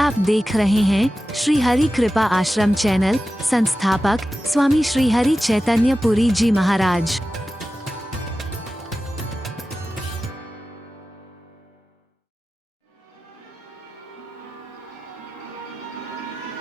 आप देख रहे हैं श्री हरि कृपा आश्रम चैनल। संस्थापक स्वामी श्री हरि चैतन्य पुरी जी महाराज।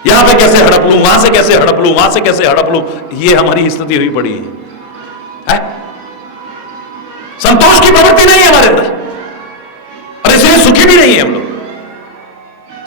यहां पे कैसे हड़प लूं, वहां से कैसे हड़प लूं, वहां से कैसे हड़प लूं, ये हमारी स्थिति हुई पड़ी है। संतोष की प्रवृत्ति नहीं है हमारे अंदर और इसलिए सुखी भी नहीं है हम लोग।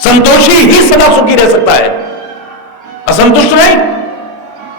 संतोषी ही सदा सुखी रह सकता है, असंतुष्ट नहीं।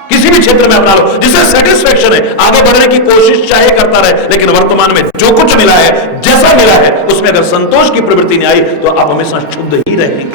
किसी भी क्षेत्र में अपना लो, जिसे सेटिस्फेक्शन है, आगे बढ़ने की कोशिश चाहे करता रहे, लेकिन वर्तमान में जो कुछ मिला है, जैसा मिला है, उसमें अगर संतोष की प्रवृत्ति नहीं आई तो आप हमेशा शुद्ध ही रहेंगे।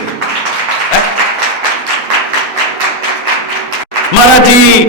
महाराज जी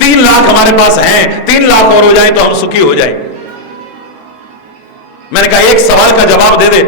3 लाख हमारे पास हैं, 3 लाख और हो जाए तो हम सुखी हो जाए। मैंने कहा एक सवाल का जवाब दे दे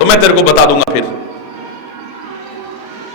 तो मैं तेरे को बता दूंगा। फिर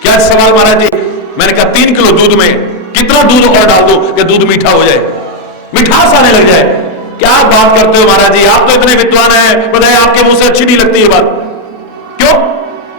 क्या सवाल महाराज जी? मैंने कहा 3 किलो दूध में कितना दूध और डाल दो कि दूध मीठा हो जाए, मिठास आने लग जाए। क्या बात करते हो महाराज जी, आप तो इतने विद्वान हैं, बताइए आपके मुंह से अच्छी नहीं लगती ये बात। क्यों?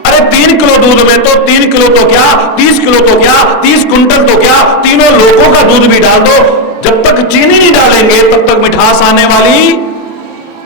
अरे 3 किलो दूध में तो 3 किलो तो क्या, 30 किलो तो क्या, 30 कुंटल तो क्या, तीनों लोगों का दूध भी डाल दो, जब तक चीनी नहीं डालेंगे तब तक मिठास आने वाली,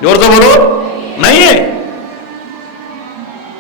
जोर से बोलो, नहीं है।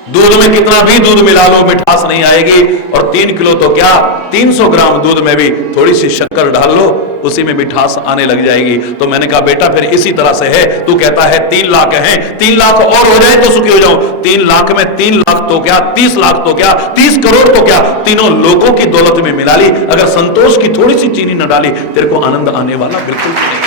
दूध में कितना भी दूध मिला लो मिठास नहीं आएगी। और 3 किलो तो क्या, 300 ग्राम दूध में भी थोड़ी सी शक्कर डाल लो, उसी में मिठास आने लग जाएगी। तो मैंने कहा बेटा फिर इसी तरह से है, तू कहता है 3 लाख हैं, 3 लाख और हो जाए तो सुखी हो जाऊं। 3 लाख में 3 लाख तो क्या, 30 लाख तो क्या, 30 करोड़ तो क्या, तीनों लोगों की दौलत में मिला ली, अगर संतोष की थोड़ी सी चीनी न डाली, तेरे को आनंद आने वाला बिल्कुल नहीं।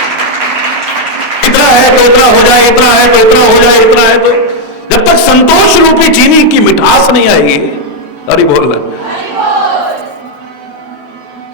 इतना है तो इतना हो जाए, इतना है तो इतना हो जाए, इतना है तो, जब तक संतोष रूपी चीनी की मिठास नहीं आएगी। अरे बोल,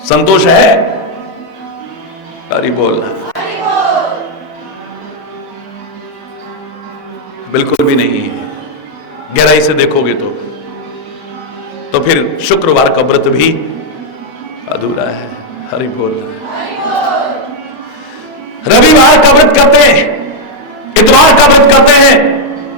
संतोष है? अरे बोल, बिल्कुल भी नहीं है। गहराई से देखोगे तो फिर शुक्रवार का व्रत भी अधूरा है। हरि बोल। रविवार का व्रत करते हैं, इतवार का व्रत करते हैं,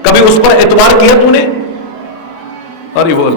कभी उस पर एतबार किया तूने? अरे बोल।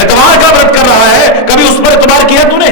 एतबार का व्रत कर रहा है, कभी उस पर एतबार किया तूने,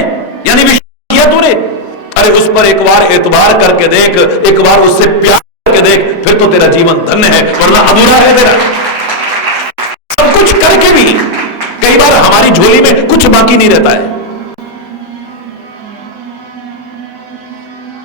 यानी विश्वास किया तूने? अरे उस पर एक बार एतबार करके देख, एक बार उससे प्यार करके देख, फिर तो तेरा जीवन धन्य है, वरना अधूरा है तेरा। सब कुछ करके भी कई बार हमारी झोली में कुछ बाकी नहीं रहता है,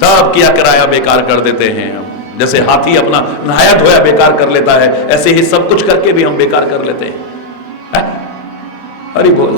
तब किया कराया बेकार कर देते हैं हम। जैसे हाथी अपना नहाया धोया बेकार कर लेता है, ऐसे ही सब कुछ करके भी हम बेकार कर लेते हैं। हरि बोल।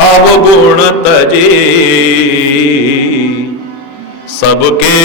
अवगुण तजे सबके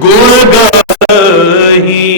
गुण गही,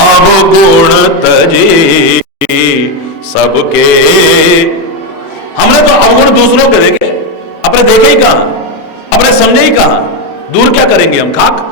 अवगुण तजे सबके। हमने तो अवगुण दूसरों के देखे, अपने देखे ही कहां, अपने समझे ही कहां, दूर क्या करेंगे हम, खाक।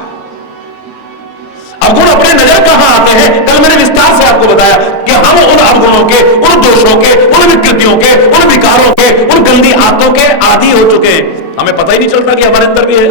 अवगुण अपने नजर कहां आते हैं? कल मैंने विस्तार से आपको बताया कि हम उन अवगुणों के, उन दोषों के, उन विकृतियों के, उन विकारों के, उन गंदी आदतों के आदी हो चुके हैं, हमें पता ही नहीं चलता कि हमारे अंदर भी है।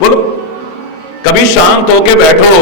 बोलो, कभी शांत होके बैठो,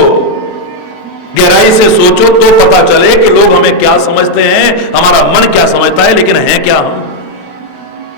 गहराई से सोचो तो पता चले कि लोग हमें क्या समझते हैं, हमारा मन क्या समझता है, लेकिन है क्या हम।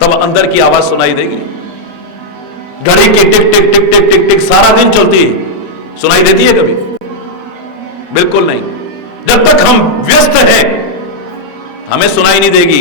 तब अंदर की आवाज सुनाई देगी। घड़ी की टिक टिक टिक टिक टिक टिक सारा दिन चलती है, सुनाई देती है कभी? बिल्कुल नहीं। जब तक हम व्यस्त हैं हमें सुनाई नहीं देगी।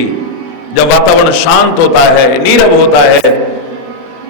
जब वातावरण शांत होता है, नीरव होता है,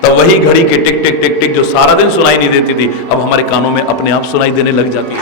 तब वही घड़ी की टिक टिक टिक टिक जो सारा दिन सुनाई नहीं देती थी, अब हमारे कानों में अपने आप सुनाई देने लग जाती है।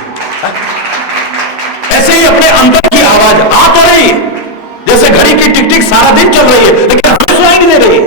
ऐसे ही अपने अंदर की आवाज आ तो रही, जैसे घड़ी की टिक टिक सारा दिन चल रही है, लेकिन हमें सुनाई नहीं दे रही है।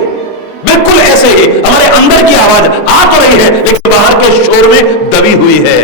बिल्कुल ऐसे ही हमारे अंदर की आवाज आ तो रही है, लेकिन बाहर के शोर में दबी हुई है।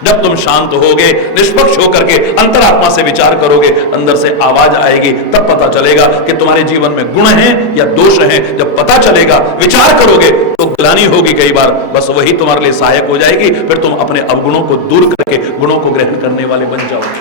जब तुम शांत होगे, निष्पक्ष होकर के अंतरात्मा से विचार करोगे, अंदर से आवाज आएगी, तब पता चलेगा कि तुम्हारे जीवन में गुण हैं या दोष हैं। जब पता चलेगा, विचार करोगे, तो ग्लानि होगी कई बार, बस वही तुम्हारे लिए सहायक हो जाएगी। फिर तुम अपने अवगुणों को दूर करके गुणों को ग्रहण करने वाले बन जाओगे।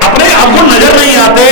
अपने अवगुण नजर नहीं आते,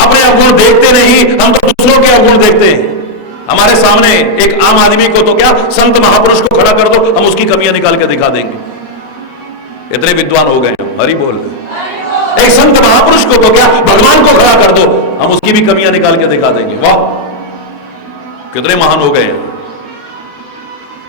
अपने अवगुण देखते नहीं, हम तो दूसरों के अवगुण देखते हैं। हमारे सामने एक आम आदमी को तो क्या, संत महापुरुष को खड़ा कर दो, हम उसकी कमियां निकाल के दिखा देंगे। इतने विद्वान हो गए हैं, हरि बोल। एक संत महापुरुष को तो क्या, भगवान को खड़ा कर दो, हम उसकी भी कमियां निकाल के दिखा देंगे। वाह, कितने महान हो गए हैं।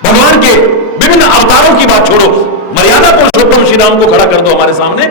भगवान के विभिन्न अवतारों की बात छोड़ो, मर्यादा पुरुषोत्तम श्री राम को खड़ा कर दो हमारे सामने,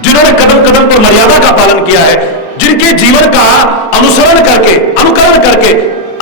जिन्होंने कदम कदम पर मर्यादा का पालन किया है, जिनके जीवन का अनुसरण करके, अनुकरण करके,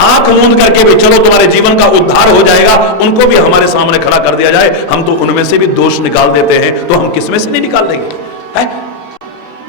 आंख मूंद करके भी चलो तुम्हारे जीवन का उद्धार हो जाएगा, उनको भी हमारे सामने खड़ा कर दिया जाए, हम तो उनमें से भी दोष निकाल देते हैं, तो हम किसमें से नहीं निकाल देंगे?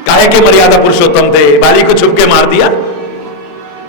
काहे के मर्यादा पुरुषोत्तम थे, बाली को छुप के मार दिया।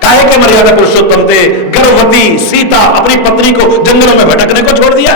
काहे के मर्यादा पुरुषोत्तम थे, गर्भवती सीता अपनी पत्नी को जंगलों में भटकने को छोड़ दिया।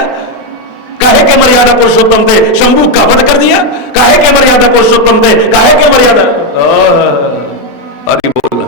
काहे के मर्यादा पुरुषोत्तम थे, शंभू का वध कर दिया। काहे के मर्यादा पुरुषोत्तम थे, काहे के मर्यादा, अरे बोल।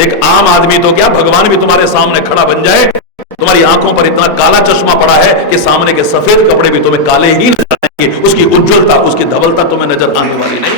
एक आम आदमी तो क्या, भगवान भी तुम्हारे सामने खड़ा बन जाए, तुम्हारी आंखों पर इतना काला चश्मा पड़ा है कि सामने के सफेद कपड़े भी तुम्हें काले ही नजर आएंगे, उसकी उज्जवलता, उसकी धवलता तुम्हें नजर आने वाली नहीं।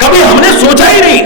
कभी हमने सोचा ही नहीं,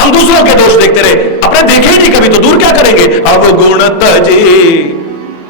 हम दूसरों के दोष देखते रहे, अपने देखे ही नहीं कभी, तो दूर क्या करेंगे। अब गुण तजे,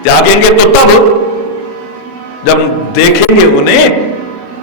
त्यागेंगे तो तब जब देखेंगे उन्हें,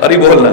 अरे बोलना।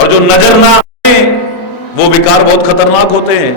और जो नजर ना आए वो विकार बहुत खतरनाक होते हैं,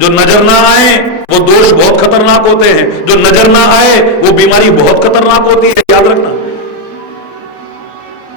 जो नजर ना आए वो दोष बहुत खतरनाक होते हैं, जो नजर ना आए वो बीमारी बहुत खतरनाक होती है, याद रखना।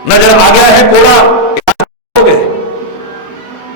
नजर आ गया है कोड़ा,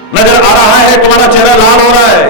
नजर आ रहा है तुम्हारा चेहरा लाल हो रहा है,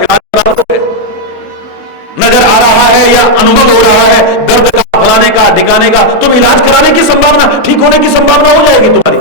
नजर आ रहा है या अनुभव हो रहा है दर्द का, फलाने का, ढिकाने का, तुम इलाज कराने की संभावना, ठीक होने की संभावना हो जाएगी तुम्हारी।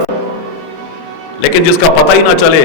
लेकिन जिसका पता ही ना चले,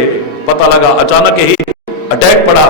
पता लगा अचानक ही अटैक पड़ा,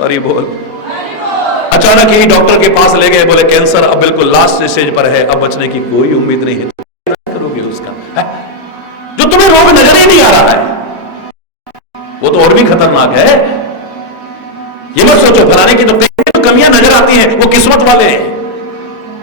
अरे बोल, अचानक ही डॉक्टर के पास ले गए, बोले कैंसर अब बिल्कुल लास्ट स्टेज पर है, अब बचने की कोई उम्मीद नहीं है, क्या करोगे उसका? जो तुम्हें रोग नजर ही नहीं आ रहा है वो तो और भी खतरनाक है। ये मत सोचो फलाने की तो कमियां नजर आती हैं वो किस्मत वाले हैं,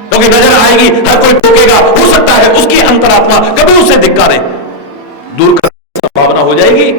क्योंकि नजर आएगी, हर कोई टोकेगा, हो सकता है उसकी अंतरात्मा कभी उसे धिक्कारे, दूर करने की संभावना हो जाएगी।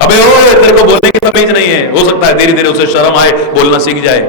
अबे ओ, तेरे को बोलने की तमीज नहीं है, हो सकता है धीरे धीरे उसे शर्म आए, बोलना सीख जाए।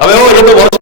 अबे ओ, ये तो बहुत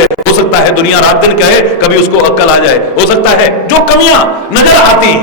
है, हो सकता है दुनिया रात दिन कहे, कभी उसको अक्ल आ जाए। हो सकता है जो कमियां नजर आती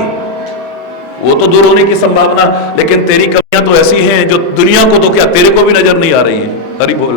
वो तो दूर होने की संभावना, लेकिन तेरी कमियां तो ऐसी हैं जो दुनिया को तो क्या, तेरे को भी नजर नहीं आ रही है, हरि बोल।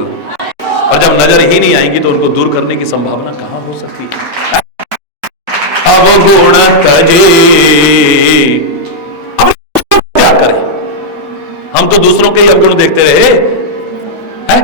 और जब नजर ही नहीं आएंगी तो उनको दूर करने की संभावना कहां हो सकती है? अब गुण तजे, अब क्या करें, हम तो दूसरों के ही अवगुण देखते रहे है?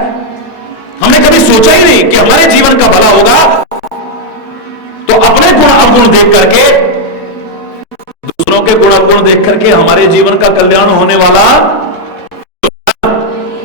हमने कभी सोचा ही नहीं कि हमारे जीवन का भला होगा, तो अपने गुण अवगुण देख करके, दूसरों के गुण अवगुण देख करके हमारे जीवन का कल्याण होने वाला,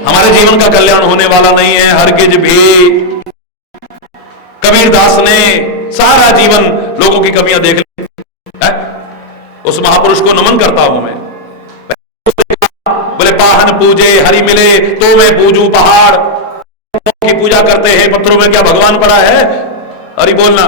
हमारे जीवन का कल्याण होने वाला नहीं है हरगिज भी। कबीरदास ने सारा जीवन लोगों की कमियां देख ली है? उस महापुरुष को नमन करता हूं मैं। बोले पाहन पूजे हरि मिले तो मैं पूजू पहाड़, की पूजा करते हैं, पत्थरों में क्या भगवान पड़ा है? हरि बोलना।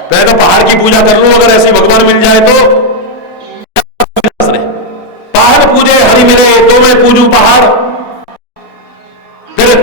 पहले तो पहाड़ की पूजा कर लो, अगर ऐसी भगवान मिल जाए तो। पहाड़ पूजे हरि मिले तो मैं पूजू पहाड़। फिर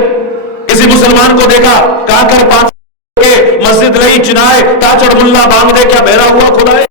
किसी मुसलमान को देखा, कहा कर पांच के मस्जिद लई चिनाए, ताचड़ मुल्ला बांध दे क्या बहरा हुआ खुदाए।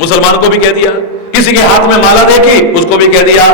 मुसलमान को भी कह दिया। किसी के हाथ में माला देखी, उसको भी कह दिया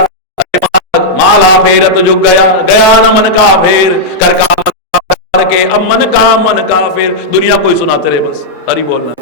माला फेरत जो गया गया न मन का फेर, कर का मन के अब मन का फेर। दुनिया को ही सुनाते रहे बस, हरि बोलना,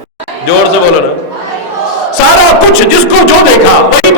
जोर से बोलो ना। सारा कुछ जिसको जो देखा वही।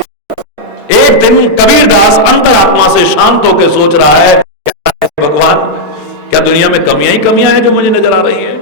एक दिन कबीरदास अंतरात्मा से शांत होकर सोच रहा है, भगवान क्या दुनिया में कमियां ही कमियां हैं जो मुझे नजर आ रही है?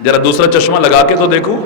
जरा दूसरा चश्मा लगा के तो देखूं।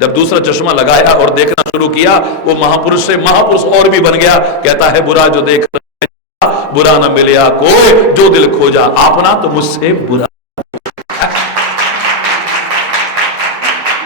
जब दूसरा चश्मा लगाया और देखना शुरू किया, वो महापुरुष से महापुरुष और भी बन गया। कहता है बुरा जो देख बुरा न मिलिया कोई, जो दिल खोजा आपना तो मुझसे बुरा।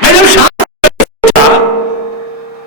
मैं जब शांत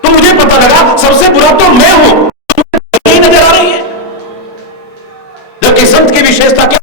तो मुझे पता लगा सबसे बुरा तो मैं हूं, नहीं नजर आ रही है। जबकि संत की विशेषता क्या?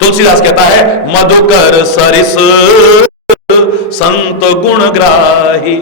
तुलसीदास कहता है मधुकर सरिस संत गुणग्राही।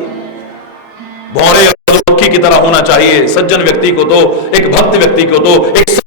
भौरे और दुखी की तरह होना चाहिए सज्जन व्यक्ति को, तो एक भक्त व्यक्ति को, तो एक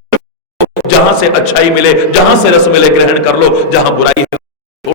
जहां से अच्छाई मिले, जहां से रस मिले ग्रहण कर लो, जहां बुराई है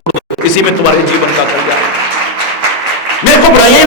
इसी में तुम्हारे जीवन का कल्याण। मेरे को बुराइयां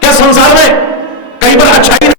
क्या संसार में कई बार अच्छाई नहीं,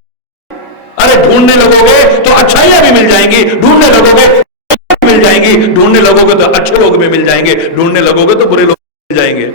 अरे ढूंढने लगोगे तो अच्छाइयां भी मिल जाएंगी, ढूंढने लगोगे तो मिल जाएंगी, ढूंढने लगोगे तो अच्छे लोग भी मिल जाएंगे, ढूंढने लगोगे तो बुरे लोग मिल जाएंगे।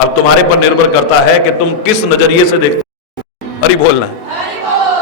अब तुम्हारे पर निर्भर करता है कि तुम किस नजरिए से देखते हो। अरे बोलना,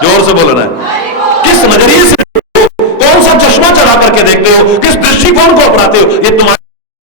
जोर से बोलना है, किस नजरिए से देखते हो, कौन सा चश्मा चढ़ा करके देखते हो, किस दृष्टिकोण को अपनाते हो, ये तुम्हारे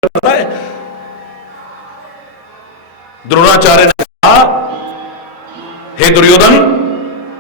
पता है। द्रोणाचार्य ने कहा, हे दुर्योधन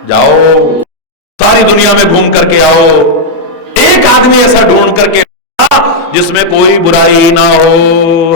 जाओ सारी दुनिया में घूम करके आओ, एक आदमी ऐसा ढूंढ करके जिसमें कोई बुराई ना हो।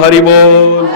हरि बोल।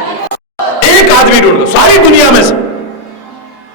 एक आदमी ढूंढ, सारी दुनिया में से,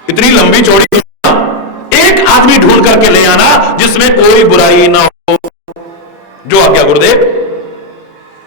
इतनी लंबी चौड़ी दुनिया, एक आदमी ढूंढ करके ले आना जिसमें कोई बुराई ना हो। जो आज्ञा गुरुदेव।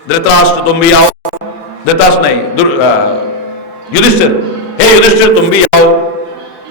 धृतराष्ट्र तुम भी आओ, धृतराष्ट्र नहीं, युधिष्ठिर, हे युधिष्ठिर तुम भी आओ।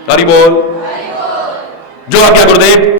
हरि बोल। जो आज्ञा गुरुदेव।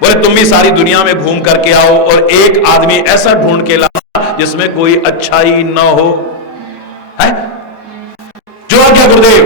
बोले तुम भी सारी दुनिया में घूम करके आओ और एक आदमी ऐसा ढूंढ के लाना जिसमें कोई अच्छाई न हो। है? जो आज्ञा गुरुदेव।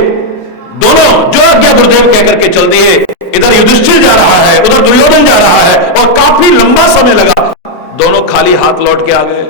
दोनों जो आज्ञा गुरुदेव कहकर के चल दिए। इधर युधिष्ठिर जा रहा है, उधर दुर्योधन जा रहा है, और काफी लंबा समय लगा। दोनों खाली हाथ लौट के आ गए,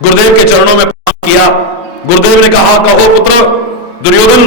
गुरुदेव के चरणों में प्रणाम किया। गुरुदेव ने कहा, कहो पुत्र दुर्योधन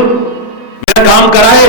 मेरा काम कराए।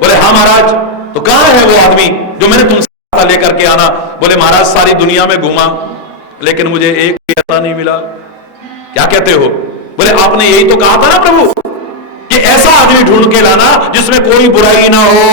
बोले हाँ महाराज। तो कहां है वो आदमी जो मैंने तुमसे कहा लेकर के आना? बोले महाराज सारी दुनिया में घूमा लेकिन मुझे एक भी ऐसा नहीं मिला। क्या कहते हो? बोले आपने यही तो कहा था ना प्रभु कि ऐसा आदमी ढूंढ के लाना जिसमें कोई बुराई ना हो।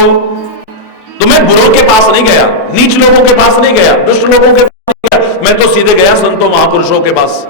तो मैं बुरों के पास नहीं गया, नीच लोगों के पास नहीं गया, दुष्ट लोगों के पास नहीं गया, मैं तो सीधे गया संतों महापुरुषों के पास,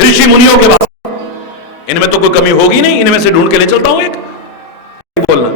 ऋषि मुनियों के पास। इनमें तो कोई कमी होगी नहीं, इनमें से ढूंढ के ले चलता हूं एक। बोलना,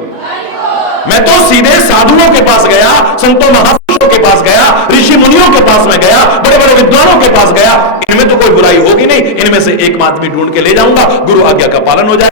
मैं तो सीधे साधुओं के पास गया, संतों महापुरुषों के पास गया, ऋषि मुनियों के पास में गया, बड़े बड़े विद्वानों के पास गया। इनमें तो कोई बुराई होगी नहीं, इनमें से एक आदमी ढूंढ के ले जाऊंगा, गुरु आज्ञा का पालन हो जाए।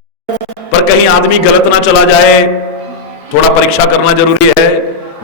पर कहीं आदमी गलत ना चला जाए, थोड़ा परीक्षा करना जरूरी है।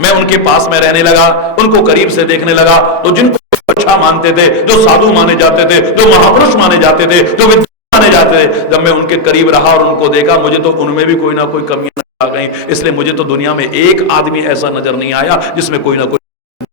मैं उनके पास में रहने लगा, उनको करीब से देखने लगा, तो जिनको अच्छा मानते थे, जो साधु माने जाते थे, जो महापुरुष माने जाते थे, जो विद्वान माने जाते थे, जब मैं उनके करीब रहा और उनको देखा, मुझे तो उनमें भी कोई ना कोई कमी आ गई। इसलिए मुझे तो दुनिया में एक आदमी ऐसा नजर नहीं आया जिसमें कोई ना कोई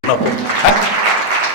ना हो।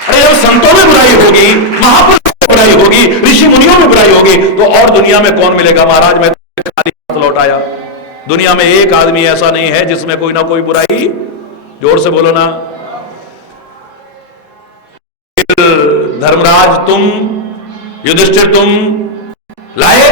अरे जब संतों में बुराई होगी, महापुरुषों में बुराई होगी, ऋषि मुनियों में बुराई होगी, तो और दुनिया में कौन मिलेगा? महाराज मैं खाली हाथ लौट आया। दुनिया में एक आदमी ऐसा नहीं है जिसमें कोई ना कोई बुराई। जोर से बोलो ना। धर्मराज तुम, युधिष्ठिर तुम लाए?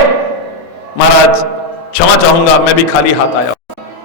महाराज क्षमा चाहूंगा, मैं भी खाली हाथ आया।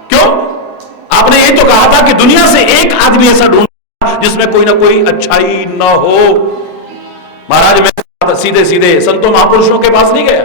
क्यों? आपने ये तो कहा था कि दुनिया से एक आदमी ऐसा ढूंढना जिसमें कोई ना कोई अच्छाई न हो। महाराज मैं सीधे सीधे संतों महापुरुषों के पास नहीं गया,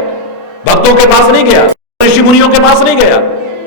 भक्तों के पास नहीं गया, ऋषि मुनियों के पास नहीं गया,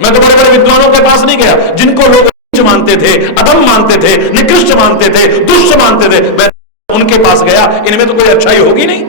मैं तो बड़े बड़े विद्वानों के पास नहीं गया, जिनको लोग मानते थे, अधम मानते थे, निकृष्ट मानते थे, दुष्ट मानते थे, मैं उनके पास गया। इनमें तो कोई अच्छाई होगी नहीं,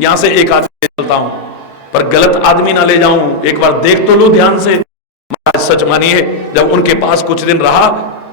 यहां से एक आदमी चलता हूं, पर गलत आदमी ना ले जाऊं। एक बार देख तो लो ध्यान से। सच मानिए, जब उनके पास कुछ दिन रहा,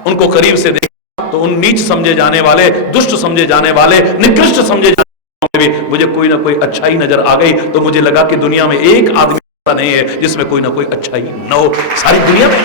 उनको करीब से देखा, तो उन नीच समझे जाने वाले, दुष्ट समझे जाने वाले, निकृष्ट समझे जाने वाले भी मुझे कोई ना कोई अच्छाई नजर आ गई। तो मुझे लगा कि दुनिया में एक आदमी ऐसा नहीं है जिसमें कोई ना कोई अच्छाई न हो। सारी दुनिया में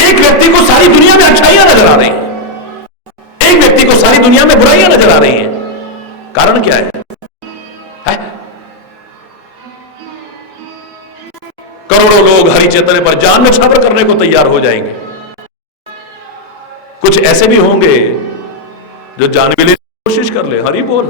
एक व्यक्ति को सारी दुनिया में अच्छाइयां नजर आ रही हैं, एक व्यक्ति को सारी दुनिया में बुराइयां नजर आ रही हैं। कारण क्या है? करोड़ों लोग हरि चैतन्य पर जान न्यौछावर करने को तैयार हो जाएंगे। कुछ ऐसे भी होंगे जो जान भी लेने की कोशिश कर ले। हरि बोल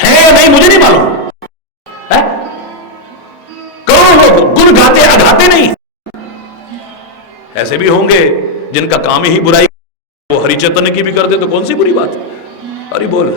है या नहीं मुझे नहीं मालूम है। करोड़ों लोग गुण गाते अघाते नहीं। ऐसे भी होंगे जिनका काम ही बुराई, वो हरि चैतन्य की भी करते तो कौन सी बुरी बात। हरि बोल।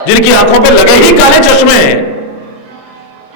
जिनकी आंखों पे लगे ही काले चश्मे।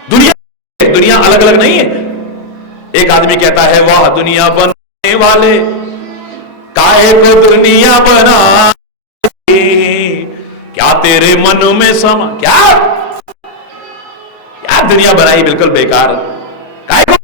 दुनिया अलग अलग नहीं है। एक आदमी कहता है, वाह दुनिया बनाने वाले, काहे को दुनिया बना, क्या तेरे मन में समा। क्या क्या दुनिया बनाई, बिल्कुल बेकार। काहे को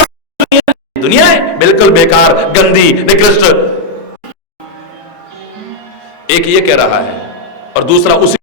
दुनिया है बिल्कुल बेकार, गंदी, निकृष्ट। एक ये कह रहा है और दूसरा उसी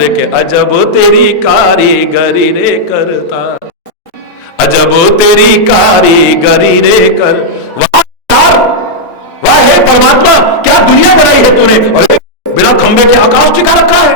देखे अजब तेरी कारीगरी रे करता, अजब तेरी कारीगरी रे कर। वाह है परमात्मा, क्या दुनिया बनाई है तूने। अरे बिना खंबे के आकाश टिका रखा है,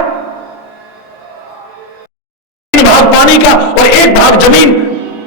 3 भाग पानी का और 1 भाग जमीन,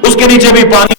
उसके नीचे भी पानी,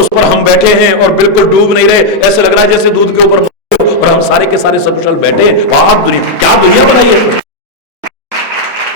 उस पर हम बैठे हैं और बिल्कुल डूब नहीं रहे, ऐसे लग रहा है जैसे दूध के ऊपर, और हम सारे के सारे सकुशल बैठे हैं। वाह दुनिया, क्या दुनिया बनाई है।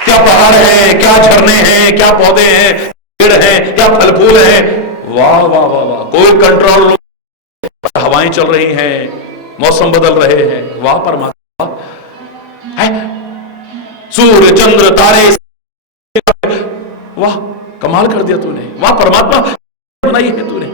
क्या पहाड़ है, क्या झरने हैं, क्या पौधे हैं, पेड़ हैं, क्या फल फूल हैं। वाह वाह वाह वाह, कोई कंट्रोल, हवाएं चल रही हैं, मौसम बदल रहे हैं। वाह परमात्मा है, सूर्य चंद्र तारे, वाह कमाल कर दिया तूने। वाह परमात्मा, बनाई है तूने।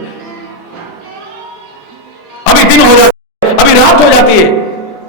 अभी दिन हो जाता है, अभी रात हो जाती है,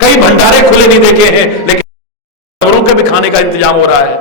कई भंडारे खुले नहीं देखे हैं, लेकिन जानवरों का भी खाने का इंतजाम हो रहा है,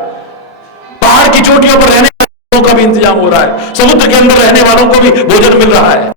पहाड़ की चोटियों पर रहने वालों का भी इंतजाम हो रहा है, समुद्र के अंदर रहने वालों को भी भोजन मिल रहा है,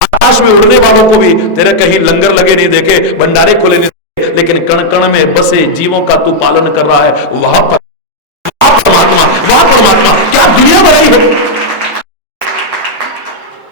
आकाश में उड़ने वालों को भी तेरे कहीं लंगर लगे नहीं देखे, भंडारे खुले नहीं देखे, लेकिन कण कण में बसे जीवों का तू पालन कर रहा है। वहां पर परमात्मा, वाह परमात्मा, क्या दुनिया बनाई है।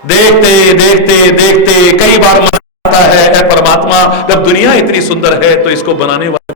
देखते देखते देखते कई बार मन आता है, ऐ परमात्मा जब दुनिया इतनी सुंदर है तो इसको बनाने वाला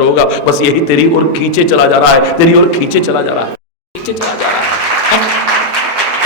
होगा, बस यही तेरी ओर खींचे चला जा रहा है, तेरी ओर खींचे चला जा रहा है, खींचे चला जा रहा है।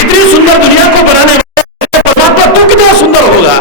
इतनी सुंदर दुनिया को बनाने वाले परमात्मा तू कितना सुंदर होगा।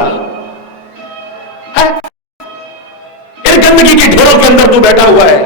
इन गंदगी के ढेरों के अंदर तू बैठा हुआ है,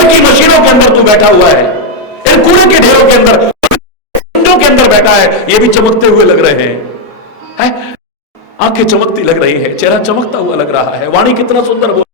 इन की मशीनों के अंदर तू बैठा हुआ है, इन कूड़े के ढेरों के अंदर, कुंडों के अंदर बैठा है, ये भी चमकते हुए लग रहे हैं, आंखें चमकती लग रही है, चेहरा चमकता हुआ लग रहा है, वाणी कितना सुंदर बोल,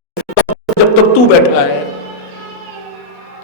जब तक तू बैठा है।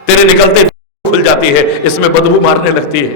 तेरे निकलते खुल जाती है, इसमें बदबू मारने लगती है,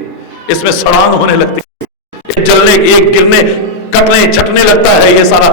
इसमें सड़ांग होने लगती है, जलने, एक गिरने, कटने छटने लगता है, ये सारा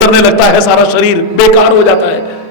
करने लगता है, सारा शरीर बेकार हो जाता है।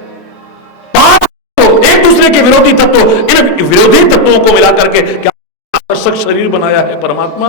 एक दूसरे के विरोधी तत्व, इन विरोधी तत्वों को मिला करके क्या आकर्षक शरीर बनाया है परमात्मा।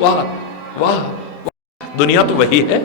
वाह वाह, दुनिया तो वही है।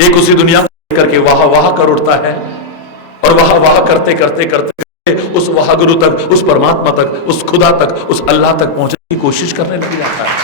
एक उसी दुनिया को करके वाह वाह कर उठता है, और वाह वाह करते करते करते उस वाह गुरु तक, उस परमात्मा तक, उस खुदा तक, उस अल्लाह तक पहुंचने की कोशिश करने लग जाता है।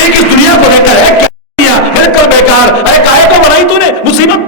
एक इस दुनिया को लेकर है, क्या दुनिया बिल्कुल बेकार है, काहे को बनाई तूने मुसीबत।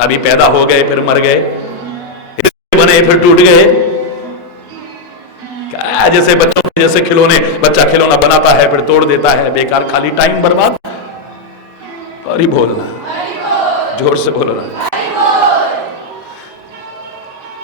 अभी पैदा हो गए फिर मर गए, बने फिर टूट गए। क्या जैसे बच्चों के जैसे खिलौने, बच्चा खिलौना बनाता है फिर तोड़ देता है, बेकार, खाली टाइम बर्बाद। अरे बोलना, जोर से बोलना।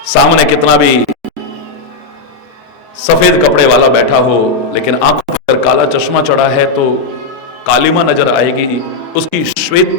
सामने कितना भी सफेद कपड़े वाला बैठा हो, लेकिन आंखों पर काला चश्मा चढ़ा है तो कालिमा नजर आएगी, उसकी श्वेत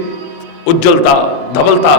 उज्जवलता, धवलता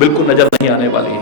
बिल्कुल नजर नहीं आने वाली है।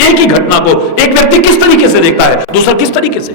एक ही घटना को एक व्यक्ति किस तरीके से देखता है, दूसरा किस तरीके से,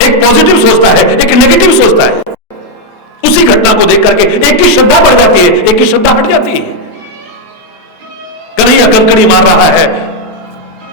एक पॉजिटिव सोचता है, एक नेगेटिव सोचता है। उसी घटना को देख करके एक की श्रद्धा बढ़ जाती है, एक की श्रद्धा हट जाती है। कन्हैया कंकड़ी मार रहा है,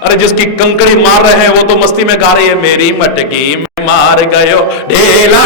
अरे जिसकी कंकड़ी मार रहे हैं वो तो मस्ती में गा रही है, मेरी मटकी में मार गयो ढेला,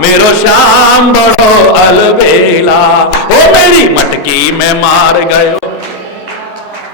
मेरो श्याम बड़ो अलबेला, ओ मेरी मटकी में मार गयो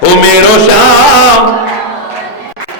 ओ मेरो श्याम।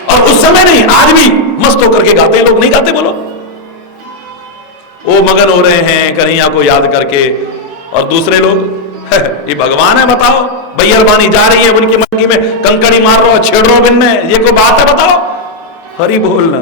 और उस समय नहीं, आज भी मस्त होकर के गाते हैं लोग, नहीं गाते बोलो। वो मगन हो रहे हैं कन्हैया को याद करके, और दूसरे लोग ये भगवान है बताओ, बैरबानी जा रही है उनकी मटकी में, कंकड़ी मार रहा हो, छेड़ रहा हो बिन में, ये कोई बात है बताओ। हरि बोलना।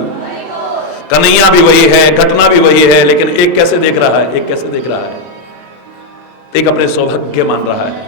कन्हैया भी वही है, घटना भी वही है, लेकिन एक कैसे देख रहा है, एक कैसे देख रहा है, एक अपने सौभाग्य मान रहा है,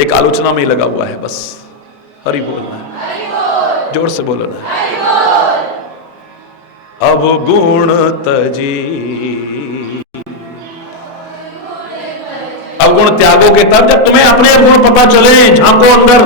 एक आलोचना में लगा हुआ है बस। हरि बोलना, जोर से बोलना। अब गुण तजी, अवगुण त्यागोगे तब जब तुम्हें अपने अवगुण पता चले। झांको अंदर,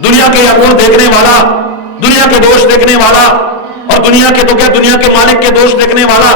दुनिया के अवगुण देखने वाला, दुनिया के दोष देखने वाला, और दुनिया के तो क्या, दुनिया के मालिक के दोष देखने वाला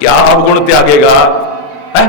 क्या अवगुण त्यागेगा है?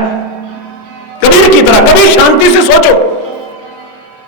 कबीर की तरह कभी शांति से सोचो,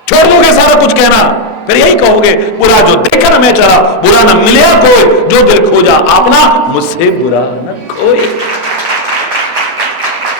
छोड़ दोगे सारा कुछ कहना, फिर यही कहोगे बुरा जो देखा न मैं चला, बुरा न मिले कोई, जो दिल खोजा अपना, मुझसे बुरा न कोई।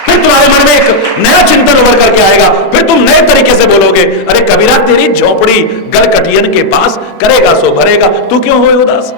फिर तुम्हारे मन में एक नया चिंतन उभर करके आएगा, फिर तुम नए तरीके कैसे बोलोगे? अरे कबीरा तेरी झोपड़ी गलकटियन के पास, करेगा सो भरेगा, तू क्यों हुए उदास?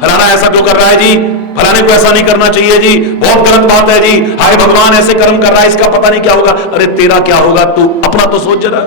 फलाना ऐसा क्यों कर रहा है जी, फलाने को ऐसा नहीं करना चाहिए जी, बहुत गलत बात है जी, हाय भगवान ऐसे कर्म कर रहा है, इसका पता नहीं क्या होगा। अरे तेरा क्या होगा, तू अपना तो सोच जरा,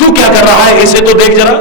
तू क्या कर रहा है इसे तो देख जरा।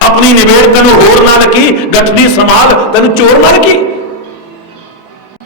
अपनी निबेड़ तेन होर ना लगी, गठनी संभाल तेन चोर ना लगी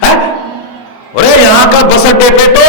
है। अरे यहां का बस अड्डे पे तो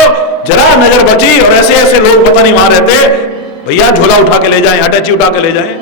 जरा नजर बची और ऐसे ऐसे लोग पता नहीं वहां रहते, भैया झोला उठा के ले जाएं, अटैची उठा के ले जाएं।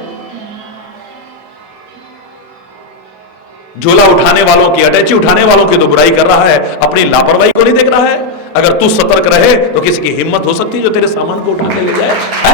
झोला उठाने वालों की, अटैची उठाने वालों की तो बुराई कर रहा है, अपनी लापरवाही को नहीं देख रहा है। अगर तू सतर्क रहे तो किसी की हिम्मत हो सकती है जो तेरे सामान को उठा के ले जाए है?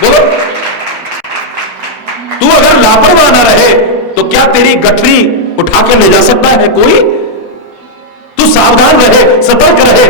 बोलो, तू अगर लापरवाह ना रहे तो क्या तेरी गठरी उठा के ले जा सकता है कोई? तू सावधान रहे, सतर्क रहे।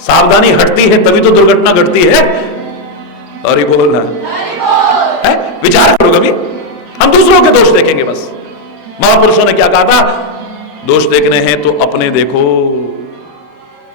सावधानी हटती है तभी तो दुर्घटना घटती है। और ये बोलना है, विचार करो कभी। हम दूसरों के दोष देखेंगे बस। महापुरुषों ने क्या कहा था? दोष देखने हैं तो अपने देखो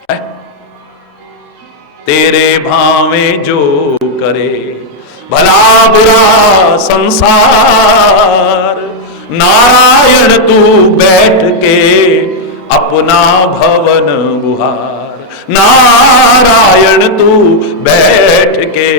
है? तेरे भावे जो करे भला बुरा संसार, नारायण तू बैठ के अपना भवन बुहार, नारायण तू बैठ के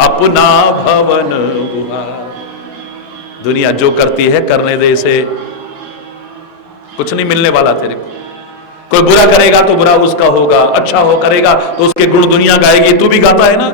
अपना भवन बुहार। दुनिया जो करती है करने दे, इसे कुछ नहीं मिलने वाला तेरे को। कोई बुरा करेगा तो बुरा उसका होगा, अच्छा हो करेगा तो उसके गुण दुनिया गाएगी। तू भी गाता है ना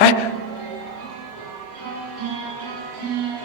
है?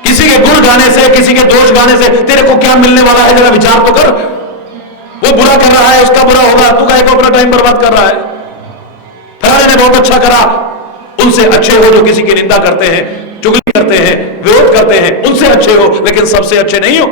किसी के गुण गाने से, किसी के दोष गाने से तेरे को क्या मिलने वाला है? जरा विचार तो कर। वो बुरा कर रहा है, उसका बुरा होगा, तू काहे को अपना टाइम बर्बाद कर रहा है? फलाने ने बहुत अच्छा करा, उनसे अच्छे हो जो किसी की निंदा करते हैं, चुगली करते हैं, विरोध करते हैं, उनसे अच्छे हो, लेकिन सबसे अच्छे नहीं हो।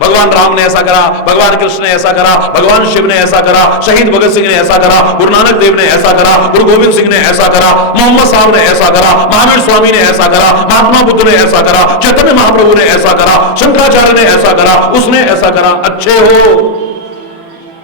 भगवान राम ने ऐसा करा, भगवान कृष्ण ने ऐसा करा, भगवान शिव ने ऐसा करा, शहीद भगत सिंह ने ऐसा करा, गुरु नानक देव ने ऐसा करा, गुरु गोविंद सिंह ने ऐसा करा, मोहम्मद साहब ने ऐसा करा, महावीर स्वामी ने ऐसा करा, महात्मा बुद्ध ने ऐसा करा, चैतन्य महाप्रभु ने ऐसा करा, शंकराचार्य ने ऐसा करा, उसने ऐसा करा। अच्छे हो,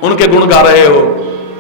उनके गुण गा रहे हो।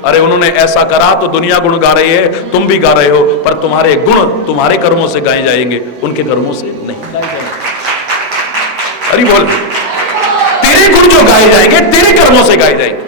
अरे उन्होंने ऐसा करा तो दुनिया गुण गा रही है, तुम भी गा रहे हो, पर तुम्हारे गुण तुम्हारे कर्मों से गाए जाएंगे, उनके कर्मों से नहीं गाए जाएंगे। अरे बोल, तेरे गुण जो गाए जाएंगे तेरे कर्मों से गाए जाएंगे,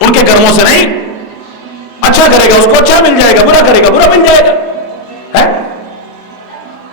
उनके कर्मों से नहीं। अच्छा करेगा उसको अच्छा मिल जाएगा, बुरा करेगा बुरा मिल जाएगा है?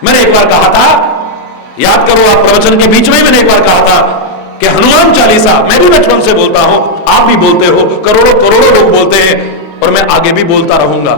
मैंने एक बार कहा था, याद करो आप, प्रवचन के बीच में मैंने एक बार कहा था कि हनुमान चालीसा मैं भी बचपन से बोलता हूं, आप भी बोलते हो, करोड़ों करोड़ों लोग बोलते हैं, और मैं आगे भी बोलता रहूंगा।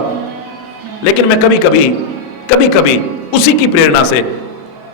लेकिन मैं कभी कभी उसी की प्रेरणा से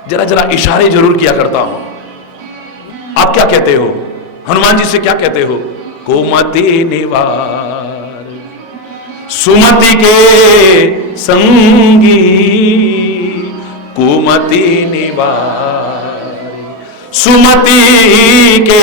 जरा जरा इशारे जरूर किया करता हूं। आप क्या कहते हो? हनुमान जी से क्या कहते हो? कुमति निवार सुमति के संगी, कुमति निवार सुमति के,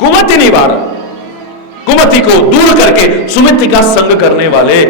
कुमति निवार, कुमति को दूर करके सुमति का संग करने वाले।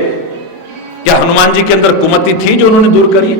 क्या हनुमान जी के अंदर कुमति थी जो उन्होंने दूर करी?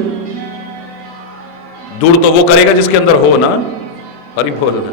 दूर तो वो करेगा जिसके अंदर हो ना। हरि बोल ना।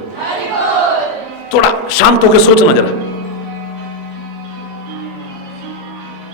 थोड़ा शांत होकर सोचना, जरा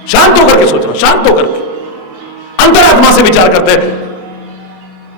शांत होकर के सोचना, शांत होकर के अंतरात्मा से विचार करते।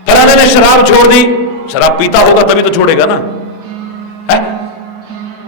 फलाने ने शराब छोड़ दी, शराब पीता होगा तभी तो छोड़ेगा ना है?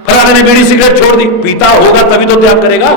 फलाने ने बीड़ी सिगरेट छोड़ दी, पीता होगा तभी तो त्याग करेगा।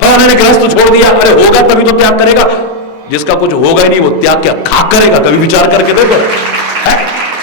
फलाने ने गृहस्थ छोड़ दिया, अरे होगा तभी तो त्याग करेगा। जिसका कुछ होगा ही नहीं वो त्याग क्या खा करेगा? कभी विचार करके देखो।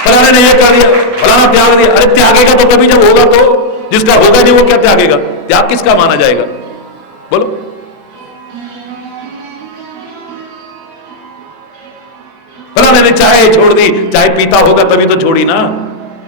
फलाने ने ये कर दिया, फलाना त्याग दिया, अरे त्यागेगा तो तभी जब होगा। तो जिसका होगा नहीं वो क्या त्यागेगा? त्याग किसका माना जाएगा? बोलो। फलाने ने चाय छोड़ दी, चाय पीता होगा तभी तो छोड़ी ना।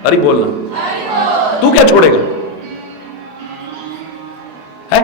अरे बोलना, तू क्या छोड़ेगा है?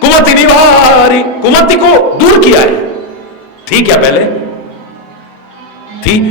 कुमति निवारी, कुमति को दूर किया है। ठीक है, पहले ठीक।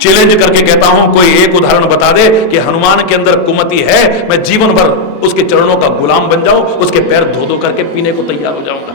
चैलेंज करके कहता हूं, कोई एक उदाहरण बता दे कि हनुमान के अंदर कुमति है, मैं जीवन भर उसके चरणों का गुलाम बन जाऊं, उसके पैर धो धो करके पीने को तैयार हो जाऊंगा।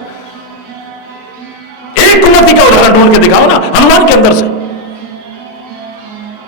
एक कुमति का उदाहरण ढूंढ के दिखाओ ना हनुमान के अंदर से।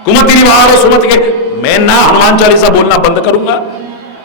कुमति निवार सुमति के, मैं ना हनुमान चालीसा बोलना बंद करूंगा,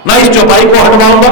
ना इस चौपाई को हटवाऊंगा,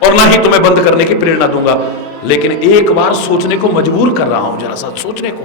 और ना ही तुम्हें बंद करने की प्रेरणा दूंगा, लेकिन एक बार सोचने को मजबूर कर रहा हूं, जरा सा सोचने को।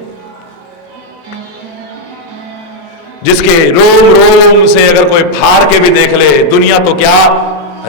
जिसके रोम रोम से अगर कोई फाड़ के भी देख ले, दुनिया तो क्या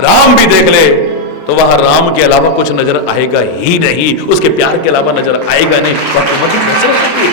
राम भी देख ले, तो वह राम के अलावा कुछ नजर आएगा ही नहीं, उसके प्यार के अलावा नजर आएगा नहीं। वह कुमति कैसे रह सकती है?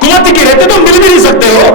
कुमति के रहते तो मिल भी नहीं सकते हो,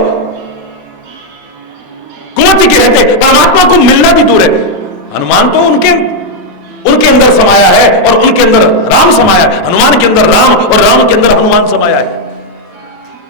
कुमति के रहते परमात्मा को मिलना भी दूर है। हनुमान तो उनके अंदर समाया है, और उनके अंदर राम समाया है, हनुमान के अंदर राम और राम के अंदर हनुमान समाया है।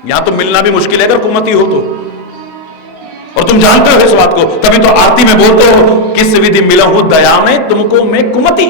यहां तो मिलना भी मुश्किल है अगर कुमति हो तो, और तुम जानते हो इस बात को, तभी तो आरती में बोलते हो, किस विधि मिला हूं दया में तुमको मैं कुमति।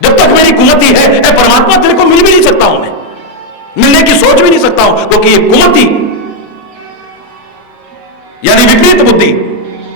जब तक मेरी कुमति है, परमात्मा तेरे को मिल भी नहीं सकता हूं, मैं मिलने की सोच भी नहीं सकता हूं, क्योंकि ये कुमति यानी विपरीत बुद्धि,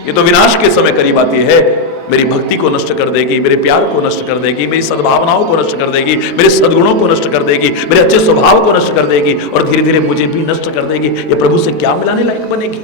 ये तो विनाश के समय करीब आती है। मेरी भक्ति को नष्ट कर देगी, मेरे प्यार को नष्ट कर देगी, मेरी सद्भावनाओं को नष्ट कर देगी, मेरे सद्गुणों को नष्ट कर देगी, मेरे अच्छे स्वभाव को नष्ट कर देगी, और धीरे धीरे मुझे भी नष्ट कर देगी। ये प्रभु से क्या मिलाने लायक बनेगी?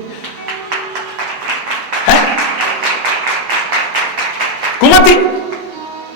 कुमति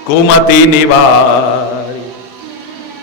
कुमति निवारी,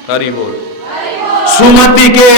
हरि बोल, सुमति के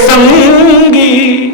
संगी,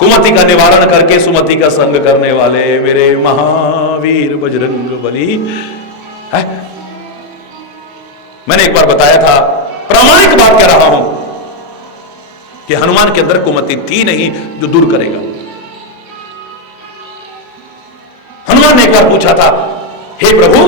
कुमति का निवारण करके सुमति का संग करने वाले मेरे महावीर बजरंग बली है। मैंने एक बार बताया था, प्रामाणिक बात कह रहा हूं, कि हनुमान के अंदर कुमति थी नहीं जो दूर करेगा। हनुमान ने एक बार पूछा था, हे प्रभु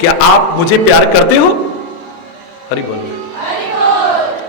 क्या आप मुझे प्यार करते हो? हरि बोल,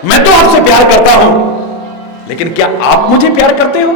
मैं तो आपसे प्यार करता हूं, लेकिन क्या आप मुझे प्यार करते हो?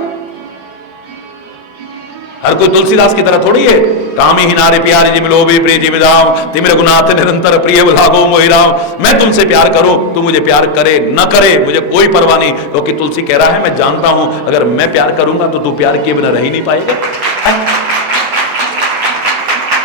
हर कोई तुलसीदास की तरह थोड़ी है, कामी ही नारे प्यारे जिम लोभे प्रिय जिम राम, तिमिर गुनाथ निरंतर प्रिय लागो मोहि राम। मैं तुमसे प्यार करूं, तू मुझे प्यार करे न करे मुझे कोई परवाह नहीं, क्योंकि तुलसी कह रहा है मैं जानता हूं अगर मैं प्यार करूंगा तो तू प्यार किए बिना रह ही नहीं पाएगा।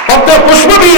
पत्र पुष्प भी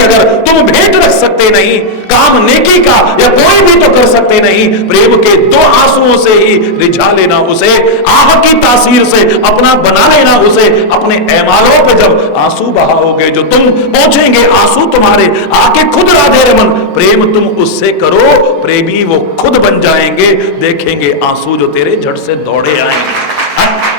अगर तुम भेंट रख सकते नहीं, काम नेकी का या कोई भी तो कर सकते नहीं, प्रेम के दो आंसुओं से ही रिझा लेना उसे, आह की तासीर से अपना बना लेना उसे। अपने ऐमालों पे जब आंसू बहाओगे, जो तुम पहुंचेंगे आंसू तुम्हारे आके खुद राधे रमन, प्रेम तुम उससे करो, प्रेमी वो खुद बन जाएंगे, देखेंगे आंसू जो तेरे झट से दौड़े आएंगे।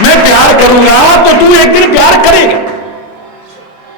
मैं प्यार करूंगा तो तू एक दिन प्यार करेगा,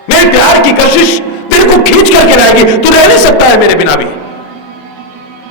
मेरे प्यार की कशिश तेरे को खींच करके लाएगी, तू रह नहीं सकता है मेरे बिना भी।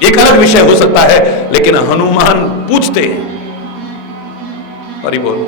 एक अलग विषय हो सकता है, लेकिन हनुमान पूछते हैं, हरि बोल,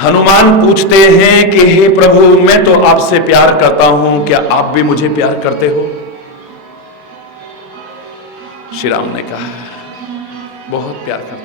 हनुमान पूछते हैं कि हे प्रभु मैं तो आपसे प्यार करता हूं, क्या आप भी मुझे प्यार करते हो? श्री राम ने कहा बहुत प्यार करता हूं,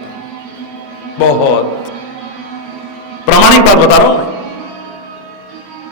बहुत प्रामाणिक बात बता रहा हूं मैं,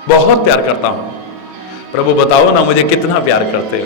बहुत प्यार करता हूं। प्रभु बताओ ना मुझे कितना प्यार करते हो,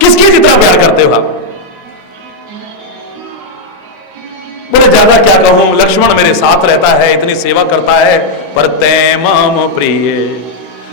किसके जितना प्यार करते हो आप? बोले ज्यादा क्या कहूं, लक्ष्मण मेरे साथ रहता है, इतनी सेवा करता है, पर ते माम प्रिय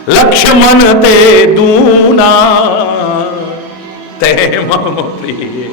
लक्ष्मण ते दूना, ते माम प्रिय,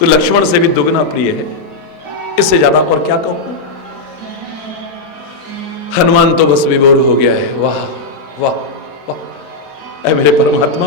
तो लक्ष्मण से भी दुगना प्रिय है, इससे ज्यादा और क्या कहूं? हनुमान तो बस विभोर हो गया है। वाह वाह वाह, ऐ मेरे परमात्मा,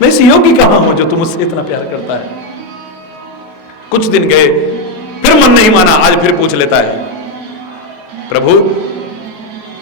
मैं इस योगी कहां हूं जो तुम मुझसे इतना प्यार करता है। कुछ दिन गए, फिर मन नहीं माना, आज फिर पूछ लेता है, प्रभु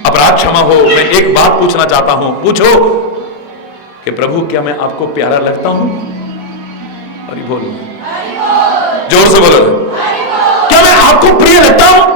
अपराध क्षमा हो, मैं एक बात पूछना चाहता हूं। पूछो कि प्रभु क्या मैं आपको प्यारा लगता हूं? अरे बोलो, जोर से बोलो, क्या मैं आपको प्रिय लगता हूं?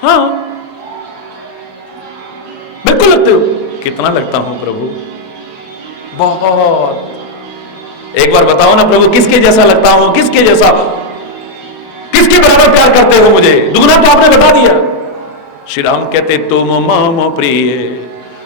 हाँ बिल्कुल लगते हो। कितना लगता हूं प्रभु? बहुत। एक बार बताओ ना प्रभु, किसके जैसा लगता हूं, किसके जैसा, किसके बराबर प्यार करते हो मुझे? दुगना तो आपने बता दिया। श्री राम कहते तुम मम प्रिय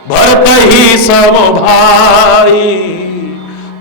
भरत ही सम भाई,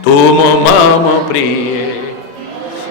तुम मम प्रिय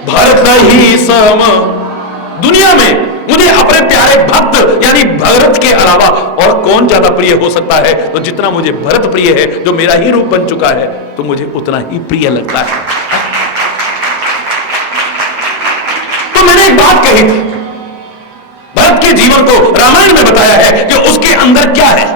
भरत ही सम। दुनिया में मुझे अपने प्यारे भक्त यानी भरत के अलावा और कौन ज्यादा प्रिय हो सकता है? तो जितना मुझे भरत प्रिय है, जो मेरा ही रूप बन चुका है, तो मुझे उतना ही प्रिय लगता है। तो मैंने एक बात कही थी, भरत के जीवन को रामायण में बताया है कि उसके अंदर क्या है।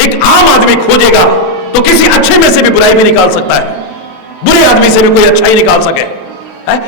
एक आम आदमी खोजेगा तो किसी अच्छे में से भी बुराई भी निकाल सकता है, बुरे आदमी से भी कोई अच्छाई निकाल सके है?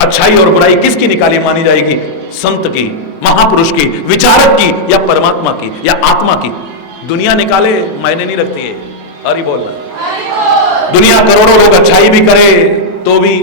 अच्छाई और बुराई किसकी निकाली मानी जाएगी? संत की, महापुरुष की, विचारक की, या परमात्मा की, या आत्मा की। दुनिया निकाले मायने नहीं रखती है। हरि बोलना। दुनिया करोड़ों लोग अच्छाई भी करे तो भी,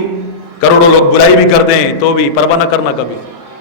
करोड़ों लोग बुराई भी कर दें तो भी परवाह न करना कभी।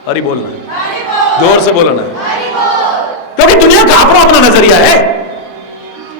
हरि बोलना, जोर से बोलना, क्योंकि दुनिया का अपना अपना नजरिया है।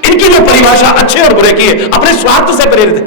इनकी जो परिभाषा अच्छे और बुरे की है, अपने स्वार्थ से प्रेरित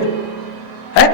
है।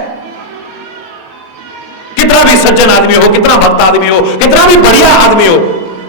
कितना भी सज्जन आदमी हो, कितना भक्त आदमी हो, कितना भी बढ़िया आदमी हो,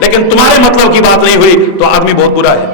लेकिन तुम्हारे मतलब की बात नहीं हुई तो आदमी बहुत बुरा है।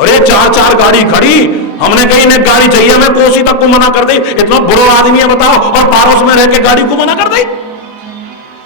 अरे 4-4 गाड़ी खड़ी, हमने कही इन्हें गाड़ी चाहिए, हमें कोसी तक को मना कर दी। इतना बुरा आदमी है बताओ, और पारोस में रह के गाड़ी को मना कर दी।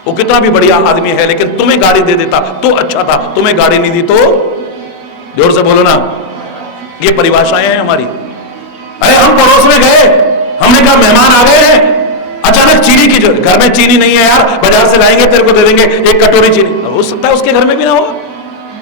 वो कितना भी बढ़िया आदमी है, लेकिन तुम्हें गाड़ी दे देता तो अच्छा था, तुम्हें गाड़ी नहीं दी तो? जोर से बोलो ना। ये परिभाषाएं हैं हमारी। अरे हम पड़ोस में गए, हमने कहा मेहमान आ गए हैं, अचानक चीनी की, जो घर में चीनी नहीं है यार, बाजार से लाएंगे, तेरे को दे देंगे 1 कटोरी चीनी। हो सकता है उसके घर में भी ना हो,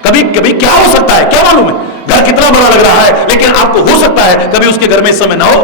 कभी कभी क्या हो सकता है क्या मालूम है। घर कितना बड़ा लग रहा है, लेकिन आपको हो सकता है कभी उसके घर में इस समय ना हो।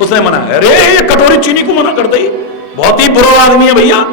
उसने मना, अरे 1 कटोरी चीनी को मना कर दी, बहुत ही बुरा आदमी है भैया।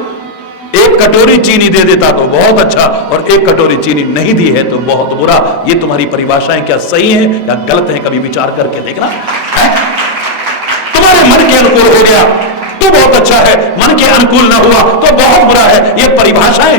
1 कटोरी चीनी दे देता तो बहुत अच्छा, और 1 कटोरी चीनी नहीं दी है तो बहुत बुरा। ये तुम्हारी परिभाषाएं क्या सही हैं या गलत हैं? कभी विचार करके देखना है। तुम्हारे मन के अनुकूल हो गया तो बहुत अच्छा है, मन के अनुकूल ना हुआ तो बहुत बुरा है। ये परिभाषाएं,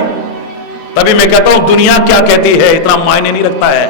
तभी मैं कहता हूं दुनिया क्या कहती है इतना मायने नहीं रखता है।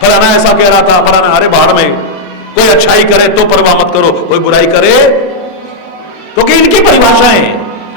फलाना ऐसा कह रहा था, फलाना, अरे बाहर में, कोई अच्छाई करे तो परवाह मत करो, कोई बुराई करे तो। कि इनकी परिभाषाएं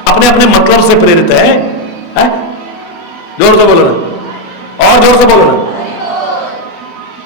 अपने अपने मतलब से प्रेरित है? जोर से बोलो ना, और जोर से बोलो ना।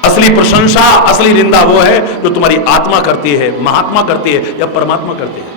असली प्रशंसा, असली निंदा वो है जो तुम्हारी आत्मा करती है, महात्मा करती है या परमात्मा करती है?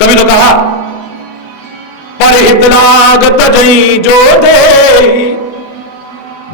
तभी तो कहा परहित लाग तजई जो दे,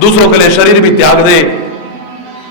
दूसरों के लिए शरीर भी त्याग दे।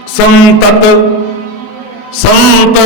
संतत संत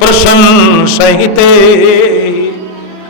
प्रशंसिते।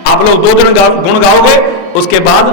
आप लोग 2 दिन गुण गाओगे, उसके बाद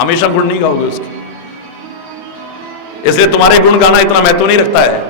हमेशा गुण नहीं गाओगे उसके, इसलिए तुम्हारे गुण गाना इतना महत्व नहीं रखता है।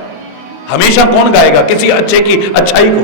हमेशा कौन गाएगा किसी अच्छे की अच्छाई को?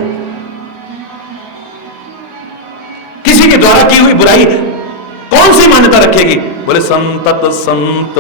किसी के द्वारा की हुई बुराई कौन सी मान्यता रखेगी? बोले संतत संत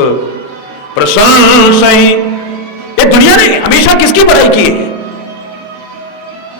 प्रशंसई। ये दुनिया ने हमेशा किसकी बुराई की है?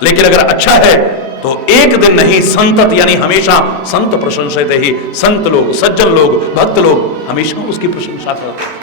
लेकिन अगर अच्छा है तो एक दिन नहीं, संतत यानी हमेशा संत प्रशंसते ही। संत लोग, सज्जन लोग, भक्त लोग हमेशा उसकी प्रशंसा करते हैं।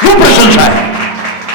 क्यों प्रशंसा है?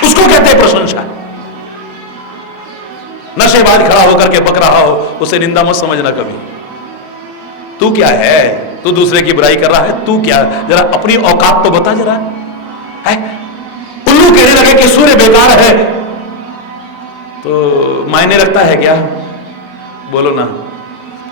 उसको कहते हैं प्रशंसा। नशेबाज खड़ा होकर के बक रहा हो, उसे निंदा मत समझना कभी। तू क्या है? तू दूसरे की बुराई कर रहा है, तू क्या? जरा अपनी औकात तो बता जरा। है उल्लू कहने लगे कि सूर्य बेकार है तो मायने रखता है क्या? बोलो ना।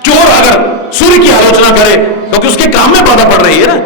चोर अगर सूर्य की आलोचना करे क्योंकि उसके काम में बाधा पड़ रही है ना,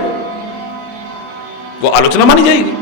वो आलोचना मानी जाएगी।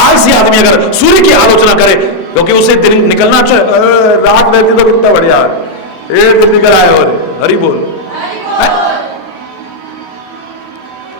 आलसी आदमी अगर सूर्य की आलोचना करे क्योंकि उसे दिन निकलना अच्छा, रात रहती तो कितना बढ़िया, एक दिन निकल आए और हरि बोल।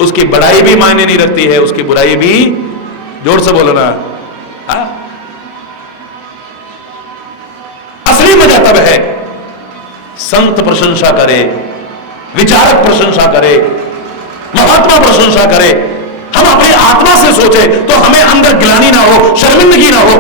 उसकी बड़ाई भी मायने नहीं रखती है, उसकी बुराई भी। जोर से बोलो ना। असली मजा तब है संत प्रशंसा करे, विचारक प्रशंसा करे, महात्मा प्रशंसा करे। हम अपनी आत्मा से सोचे तो हमें अंदर गिलानी ना हो, शर्मिंदगी ना हो।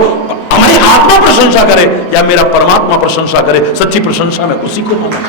हमारी आत्मा प्रशंसा करे या मेरा परमात्मा प्रशंसा करे, सच्ची प्रशंसा में उसी को होगा।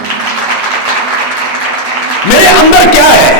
मेरे अंदर क्या है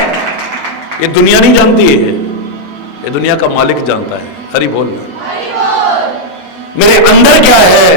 ये दुनिया नहीं जानती है, ये दुनिया का मालिक जानता है। हरि बोल। मेरे अंदर क्या है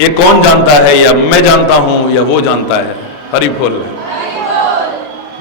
ये कौन जानता है? या मैं जानता हूं या वो जानता है? हरि बोल।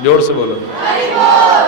जोर से बोलो,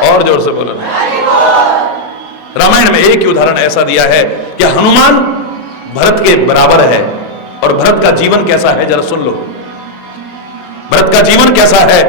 और जोर से बोलो। रामायण में एक ही उदाहरण ऐसा दिया है कि हनुमान भरत के बराबर है, और भरत का जीवन कैसा है जरा सुन लो, भरत का जीवन कैसा है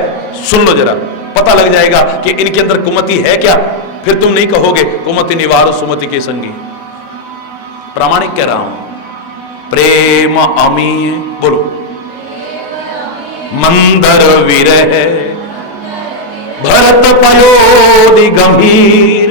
सुन लो जरा, पता लग जाएगा कि इनके अंदर कुमति है क्या। फिर तुम नहीं कहोगे कुमति निवारो सुमति के संगी। प्रामाणिक कह रहा हूं, प्रेम अमीय, बोलो, मंदर विरह भरत पयोधि गंभीर,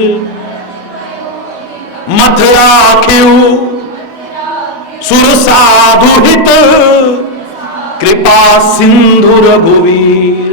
मथ राख्यु सुर साधु हित, कृपा सिंधु रघुवीर।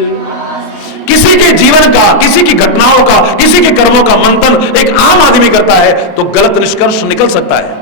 किसी के जीवन का, किसी की घटनाओं का, किसी के कर्मों का मंथन एक आम आदमी करता है तो गलत निष्कर्ष निकल सकता है,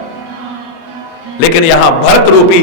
लेकिन यहां भरत रूपी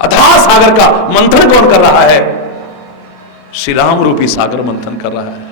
अथाह सागर का मंथन कौन कर रहा है? श्री राम रूपी सागर मंथन कर रहा है।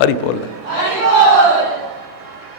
हरि बोल।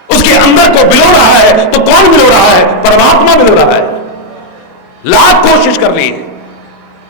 उसके अंदर को बिलो रहा है तो कौन बिलो रहा है? परमात्मा बिलो रहा है। लाख कोशिश कर ली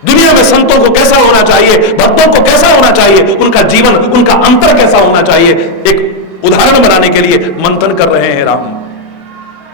दुनिया में संतों को कैसा होना चाहिए, भक्तों को कैसा होना चाहिए, उनका जीवन, उनका अंतर कैसा होना चाहिए, एक उदाहरण बनाने के लिए मंथन कर रहे हैं राम।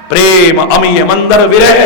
प्रेम अमीय मंदर विरह,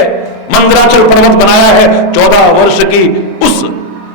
मंदराचल पर्वत बनाया है 14 वर्ष की उस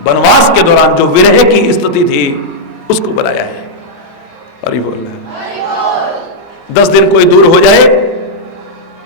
वनवास के दौरान जो विरह की स्थिति थी उसको बनाया है। हरि बोल। 10 दिन कोई दूर हो जाए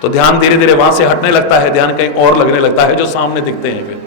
तो ध्यान धीरे धीरे वहां से हटने लगता है, ध्यान कहीं और लगने लगता है जो सामने दिखते हैं। फिर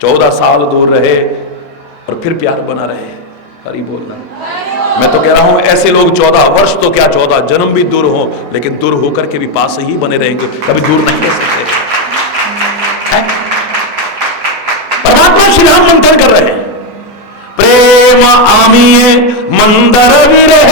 14 साल दूर रहे और फिर प्यार बना रहे। हरि बोलना। मैं तो कह रहा हूं ऐसे लोग 14 वर्ष तो क्या 14 जन्म भी दूर हो, लेकिन दूर होकर के भी पास ही बने रहेंगे, कभी दूर नहीं रह सकते। परमात्मा श्री राम मंथन कर रहे हैं। प्रेम आमीय मंदर विरह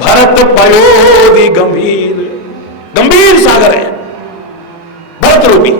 भरत पयोधि गंभीर। गंभीर सागर है भरत रूपी,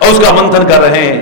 और उसका मंथन कर रहे हैं।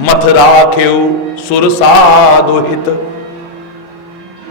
मथ राख्यु सुर साधु हित।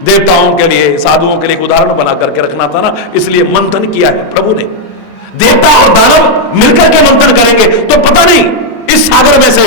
देवताओं के लिए, साधुओं के लिए एक उदाहरण बना करके रखना था ना, इसलिए मंथन किया है प्रभु ने। देवता और दानव मिलकर के मंथन करेंगे तो पता नहीं इस सागर में से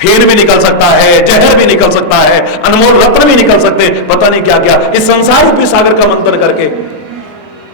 फेर भी निकल सकता है, जहर भी निकल सकता है, अनमोल रत्न भी निकल सकते हैं, पता नहीं क्या क्या। इस संसार रूपी सागर का मंथन करके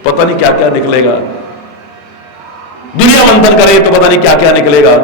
पता नहीं क्या क्या निकलेगा। दुनिया मंथन करे तो पता नहीं क्या क्या निकलेगा,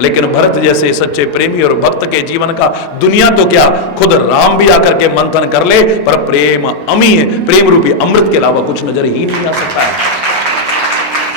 लेकिन भरत जैसे सच्चे प्रेमी और भक्त के जीवन का दुनिया तो क्या, खुद राम भी आकर के मंथन कर ले, पर प्रेम अमीय, प्रेम रूपी अमृत के अलावा कुछ नजर ही नहीं आ सकता है।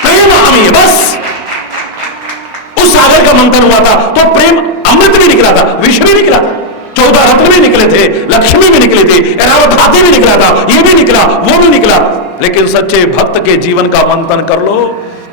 प्रेम अमीय, बस उस सागर का मंथन हुआ था तो प्रेम अमृत भी निकला था, विष भी निकला था, 14 रत्न भी निकले थे, लक्ष्मी भी निकली थी, एरावत हाथी भी निकला था, ये भी निकला, वो भी निकला। लेकिन सच्चे भक्त के जीवन का मंथन कर लो,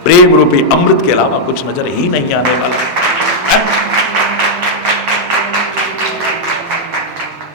प्रेम रूपी अमृत के अलावा कुछ नजर ही नहीं आने वाला।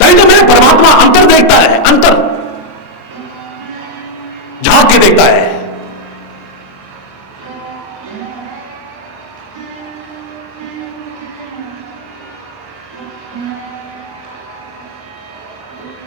तभी तो मेरे परमात्मा अंतर देखता है, अंतर झांक के देखता है।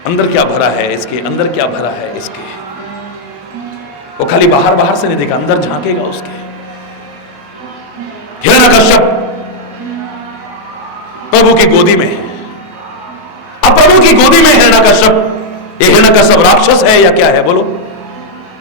अंदर क्या भरा है इसके, अंदर क्या भरा है इसके। वो खाली बाहर बाहर से नहीं देखा, अंदर झांकेगा उसके। हिरण्यकश्यप प्रभु की गोदी में है। अब प्रभु की गोदी में हिरण्यकश्यप, ये हिरण्यकश्यप राक्षस है या क्या है? बोलो,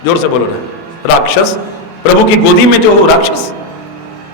जोर से बोलो ना। राक्षस, प्रभु की गोदी में जो हो राक्षस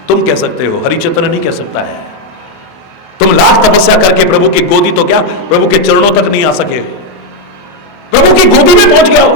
तुम कह सकते हो, हरिचंद्र नहीं कह सकता है। तुम लाख तपस्या करके प्रभु की गोदी तो क्या, प्रभु के चरणों तक नहीं आ सके। प्रभु की गोदी में पहुंच गया हो,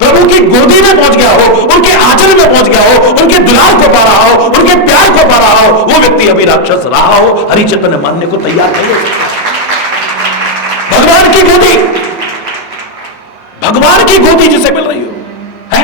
प्रभु की गोदी में पहुंच गया हो, उनके आंचल में पहुंच गया हो, उनके दुलार को पा रहा हो, उनके प्यार को पा रहा हो, वो व्यक्ति अभी राक्षस रहा हो, हरिचंद्र ने मानने को तैयार नहीं हो सकता। भगवान की गोदी, भगवान की गोदी जिसे मिल रही हो है।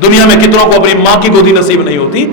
दुनिया में कितनों को अपनी मां की गोदी नसीब नहीं होती,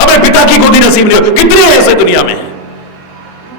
अपने पिता की गोदी नसीब नहीं होती, कितने ऐसे दुनिया में।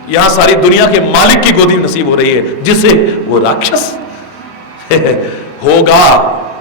यहां सारी दुनिया के मालिक की गोदी नसीब हो रही है, जिसे वो राक्षस होगा,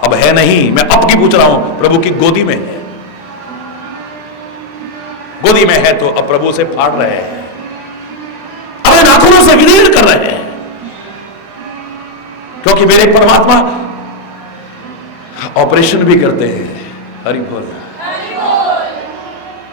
अब है नहीं। मैं अब की पूछ रहा हूं, प्रभु की गोदी में है, गोदी में है तो अब प्रभु से फाड़ रहे हैं, अपने नाखूनों से विलीन कर रहे हैं, क्योंकि मेरे परमात्मा ऑपरेशन भी करते हैं। हरि बोल।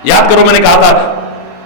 याद करो, मैंने कहा था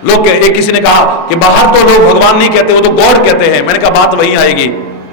लोग, एक किसी ने कहा कि बाहर तो लोग भगवान नहीं कहते, वो तो गॉड कहते हैं। मैंने कहा बात वहीं आएगी,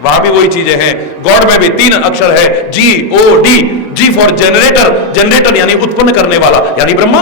वहां भी वही चीजें हैं। गॉड में भी 3 अक्षर है, G-O-D। G for generator, generator यानी उत्पन्न करने वाला यानी ब्रह्मा।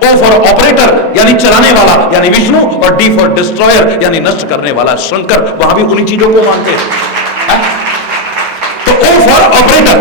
O फॉर ऑपरेटर यानी चलाने वाला यानी विष्णु। और D फॉर डिस्ट्रॉयर यानी नष्ट करने वाला शंकर। वहां भी उन्हीं चीजों को मानते हैं। तो O फॉर ऑपरेटर,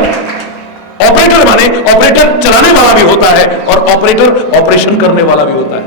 ऑपरेटर माने ऑपरेटर चलाने वाला भी होता है और ऑपरेटर ऑपरेशन करने वाला भी होता है,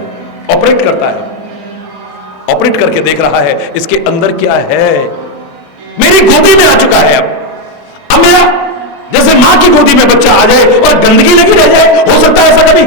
ऑपरेट करता है, ऑपरेट करके देख रहा है इसके अंदर क्या है। मेरी गोदी में आ चुका है। अब मेरा जैसे मां की गोदी में बच्चा आ जाए और गंदगी लगी रह जाए, हो सकता है ऐसा कभी?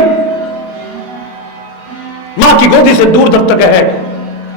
मां की गोदी से दूर जब तक है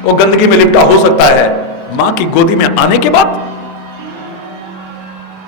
वो गंदगी में लिपटा हो सकता है, मां की गोदी में आने के बाद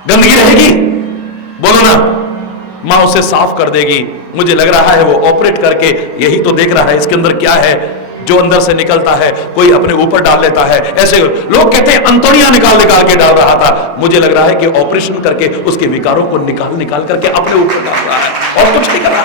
गंदगी रहेगी? बोलो ना, मां उसे साफ कर देगी। मुझे लग रहा है वो ऑपरेट करके यही तो देख रहा है इसके अंदर क्या है। जो अंदर से निकलता है कोई अपने ऊपर डाल लेता है। ऐसे लोग कहते हैं अंतड़ियां निकाल निकाल के डाल रहा था, मुझे लग रहा है कि ऑपरेशन करके उसके विकारों को निकाल निकाल करके अपने ऊपर डाल रहा है और कुछ नहीं कर रहा।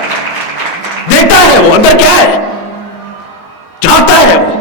देखता है वो अंदर क्या है, चाहता है वो।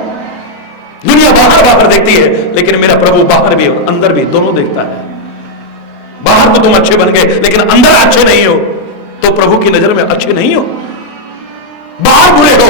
दुनिया बाहर बाहर देखती है, लेकिन मेरा प्रभु बाहर भी अंदर भी दोनों देखता है। बाहर तो तुम अच्छे बन गए लेकिन अंदर अच्छे नहीं हो तो प्रभु की नजर में अच्छे नहीं हो। बाहर बुरे हो,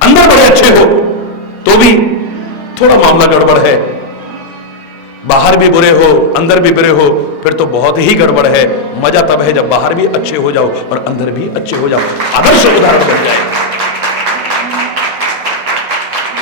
अंदर बड़े अच्छे हो तो भी थोड़ा मामला गड़बड़ है। बाहर भी बुरे हो, अंदर भी बुरे हो, फिर तो बहुत ही गड़बड़ है। मजा तब है जब बाहर भी अच्छे हो जाओ और अंदर भी अच्छे हो जाओ, आदर्श उदाहरण बन जाए।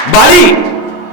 बाली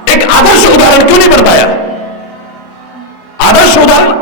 एक आदर्श उदाहरण क्यों नहीं बन पाया? आदर्श उदाहरण,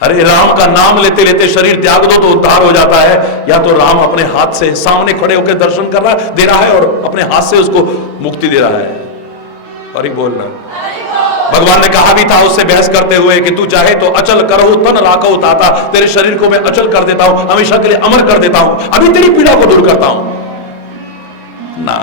अरे राम का नाम लेते लेते शरीर त्याग दो तो उद्धार हो जाता है, या तो राम अपने हाथ से सामने खड़े होकर दर्शन कर रहा दे रहा है और अपने हाथ से उसको मुक्ति दे रहा है। और बोलना, भगवान ने कहा भी था उससे बहस करते हुए कि तू चाहे तो अचल करो तन लाको ताता, तेरे शरीर को मैं अचल कर देता हूं, हमेशा के लिए अमर कर देता हूं, अभी तेरी पीड़ा को दूर करता हूं ना।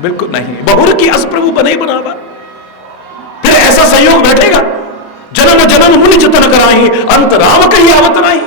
बिल्कुल नहीं। बहुर की अस प्रभु बने बनावा, फिर ऐसा संयोग बैठेगा। जन्म जन्म मुनि जतन कराई, अंत राम कहीं आवत नहीं।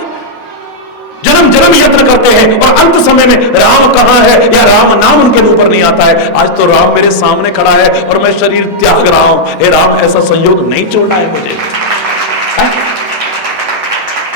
जन्म जन्म यत्न करते हैं और अंत समय में राम कहां है या राम नाम उनके मुंह पर नहीं आता है। आज तो राम मेरे सामने खड़ा है और मैं शरीर त्याग रहा हूं। हे राम, ऐसा संयोग नहीं छोड़ना है मुझे,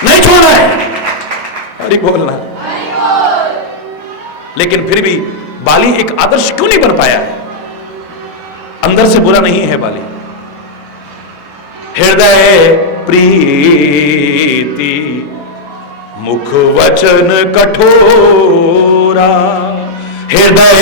नहीं छोड़ना है। अरे बोलना। लेकिन फिर भी बाली एक आदर्श क्यों नहीं बन पाया? अंदर से बुरा नहीं है बाली। हृदय प्रीति मुख वचन कठोरा, हृदय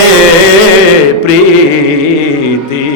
प्रीति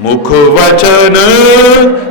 मुख वचन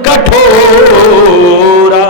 कठोरा।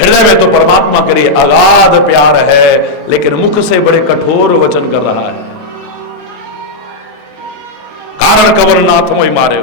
हृदय में तो परमात्मा के लिए अगाध प्यार है, लेकिन मुख से बड़े कठोर वचन कर रहा है। कारण कवर नाथ मोई मारे,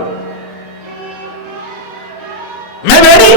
मैं बैरी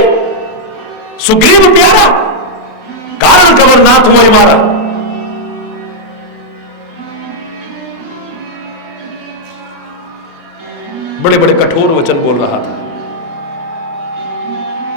सुग्रीव प्यारा, कारण कवर नाथ मोई मारा। बड़े बड़े कठोर वचन बोल रहा था,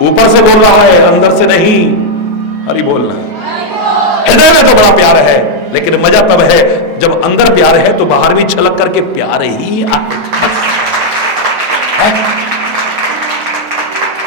ऊपर से बोल रहा है, अंदर से नहीं। हरि बोलना। हृदय में तो बड़ा प्यार है, लेकिन मजा तब है जब अंदर प्यार है तो बाहर भी छलक करके प्यार ही आए।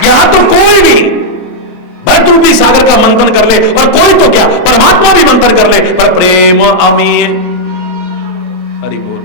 यहां तो कोई भी भरतरूपी सागर का मंथन कर ले, और कोई तो क्या परमात्मा भी मंथन कर ले, पर प्रेम अमीर। हरि बोल।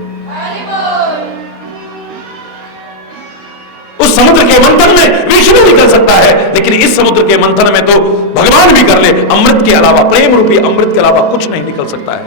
उस समुद्र के मंथन में विष्णु भी कर सकता है, लेकिन इस समुद्र के मंथन में तो भगवान भी कर ले। अमृत के अलावा, प्रेम रूपी अमृत के अलावा कुछ नहीं निकल सकता है।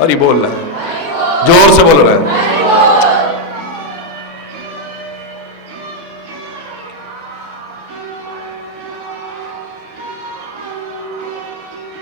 हरि बोल रहा है, जोर से बोल रहा है।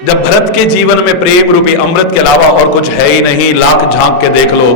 जब भरत के जीवन में प्रेम रूपी अमृत के अलावा और कुछ है ही नहीं, लाख झांक के देख लो,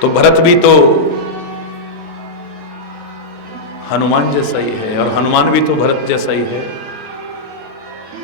तो भरत भी तो हनुमान जैसा ही है, और हनुमान भी तो भरत जैसा ही है।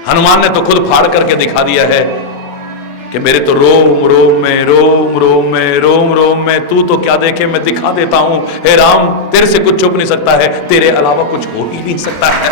हनुमान ने तो खुद फाड़ करके दिखा दिया है कि मेरे तो रोम रोम में, रोम रोम में, रोम रोम में तू तो क्या देखे मैं दिखा देता हूं। हे राम, तेरे से कुछ छुप नहीं सकता है, तेरे अलावा कुछ हो ही नहीं सकता है।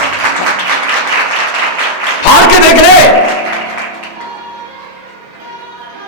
फाड़ के देख रहे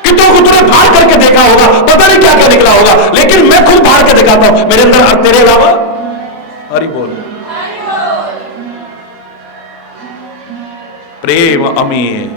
कि तो दूसरों ने फाड़ करके देखा होगा, पता नहीं क्या क्या निकला होगा, लेकिन मैं खुद फाड़ के दिखाता हूं मेरे अंदर तेरे अलावा। हरि बोल। प्रेम अमीर,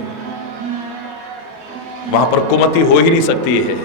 वहां पर कुमति हो ही नहीं सकती है।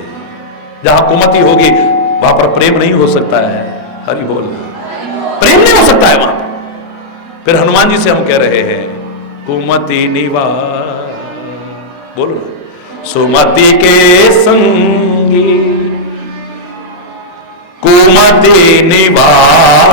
जहां कुमति होगी वहां पर प्रेम नहीं हो सकता है। हरि बोल। प्रेम नहीं हो सकता है वहां पर। फिर हनुमान जी से हम कह रहे हैं कुमति निवार, बोलो सुमति के संगी कुमति निवार,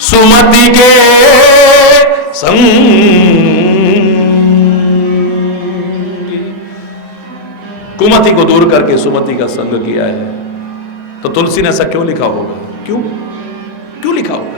सुमति के संगी। कुमति को दूर करके सुमति का संग किया है। तो तुलसी ने ऐसा क्यों लिखा होगा? क्यों क्यों लिखा होगा?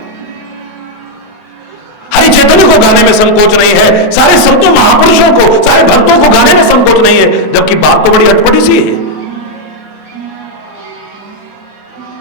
हरि चैतन्य को गाने में संकोच नहीं है, सारे संतों महापुरुषों को, सारे भक्तों को गाने में संकोच नहीं है, जबकि बात तो बड़ी अटपटी सी है।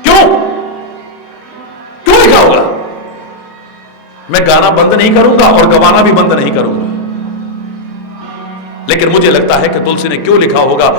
क्यों क्यों लिखा होगा? मैं गाना बंद नहीं करूंगा और गवाना भी बंद नहीं करूंगा, लेकिन मुझे लगता है कि तुलसी ने क्यों लिखा होगा।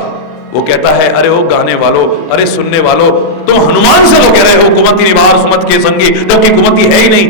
वो कहता है अरे वो गाने वालों, अरे सुनने वालों, तुम हनुमान से तो कह रहे हो कुमति निवार सुमत के संगी, जबकि कुमति है ही नहीं।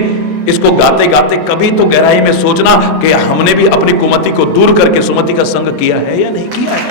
इसको गाते गाते कभी तो गहराई में सोचना कि हमने भी अपनी कुमति को दूर करके सुमति का संग किया है या नहीं किया है।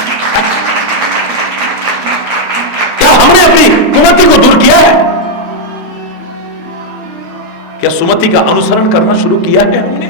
क्या हमने अपनी कुमति को दूर किया है? क्या सुमति का अनुसरण करना शुरू किया है हमने?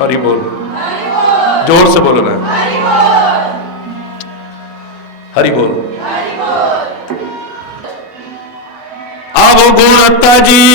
हरि बोल, जोर से बोलो ना, हरि बोल। अवगुण तजी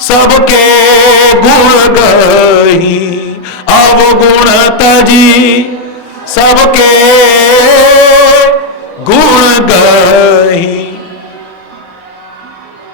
सबके गुण गही, अवगुण तजी सबके गुण गही।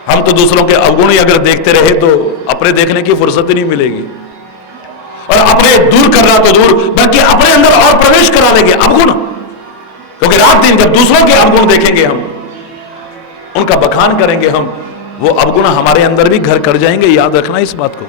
हम तो दूसरों के अवगुण ही अगर देखते रहे तो अपने देखने की फुर्सत ही नहीं मिलेगी, और अपने दूर करना तो दूर, बल्कि अपने अंदर और प्रवेश करा लेंगे अवगुण। क्योंकि रात दिन जब दूसरों के अवगुण देखेंगे, हम उनका बखान करेंगे, हम वो अवगुण हमारे अंदर भी घर कर जाएंगे। याद रखना इस बात को,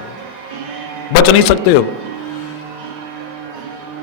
बच नहीं सकते हो।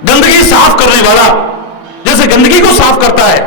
गंदगी साफ करने वाला जैसे गंदगी को साफ करता है,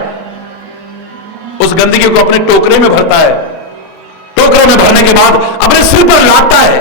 उस गंदगी को अपने टोकरे में भरता है, टोकरे में भरने के बाद अपने सिर पर लादता है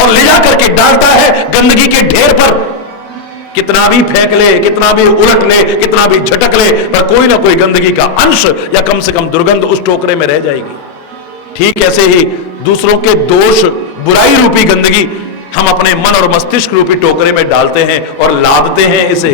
और ले जा करके डालता है गंदगी के ढेर पर। कितना भी फेंक ले, कितना भी उलट ले, कितना भी झटक ले, पर कोई ना कोई गंदगी का अंश या कम से कम दुर्गंध उस टोकरे में रह जाएगी। ठीक ऐसे ही दूसरों के दोष, बुराई रूपी गंदगी हम अपने मन और मस्तिष्क रूपी टोकरे में डालते हैं और लादते हैं इसे।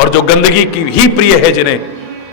और जो गंदगी की ही प्रिय है, जिन्हें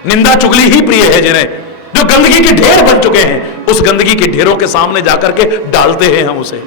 निंदा चुगली ही प्रिय है, जिन्हें जो गंदगी के ढेर बन चुके हैं, उस गंदगी के ढेरों के सामने जाकर के डालते हैं हम उसे,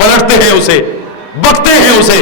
पलटते हैं उसे, बकते हैं उसे,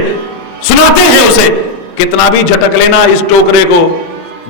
सुनाते हैं उसे। कितना भी झटक लेना इस टोकरे को,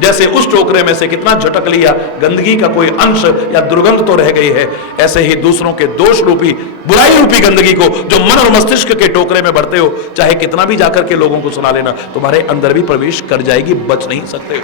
जैसे उस टोकरे में से कितना झटक लिया, गंदगी का कोई अंश या दुर्गंध तो रह गई है। ऐसे ही दूसरों के दोष रूपी, बुराई रूपी गंदगी को जो मन और मस्तिष्क के टोकरे में भरते हो, चाहे कितना भी जाकर के लोगों को सुना लेना, तुम्हारे अंदर भी प्रवेश कर जाएगी, बच नहीं सकते हो।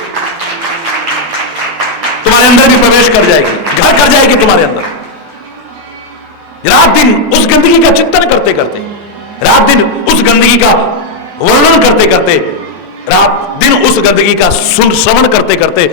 तुम्हारे अंदर भी प्रवेश कर जाएगी, घर कर जाएगी तुम्हारे अंदर। रात दिन उस गंदगी का चिंतन करते करते, रात दिन उस गंदगी का वर्णन करते करते, रात दिन उस gंदगी का श्रवण करते करते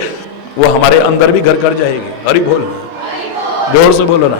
वो हमारे अंदर भी घर कर जाएगी। हरि बोल, जोर से बोलो ना।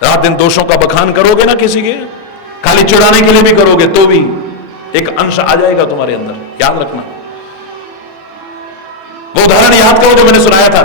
रात दिन दोषों का बखान करोगे ना किसी के, खाली चिढ़ाने के लिए भी करोगे तो भी एक अंश आ जाएगा तुम्हारे अंदर, याद रखना। वो उदाहरण याद करो जो मैंने सुनाया था।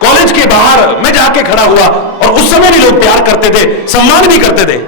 कॉलेज के बाहर मैं जाके खड़ा हुआ और उस समय भी लोग प्यार करते थे, सम्मान भी करते थे।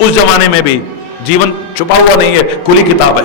उस जमाने में भी जीवन छुपा हुआ नहीं है, खुली किताब है।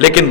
लेकिन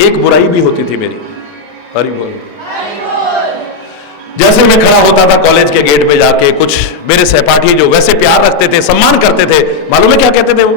एक बुराई भी होती थी मेरी। हरि बोल। जैसे मैं खड़ा होता था कॉलेज के गेट पे जाके, कुछ मेरे सहपाठी जो वैसे प्यार रखते थे, सम्मान करते थे, मालूम है क्या कहते थे वो?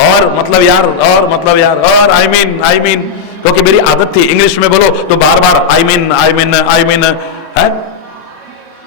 और मतलब यार, और मतलब यार, और आई मीन, क्योंकि मेरी आदत थी इंग्लिश में बोलो तो बार बार आई मीन है,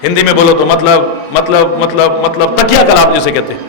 हिंदी में बोलो तो मतलब तकिया कलाम जिसे कहते हैं,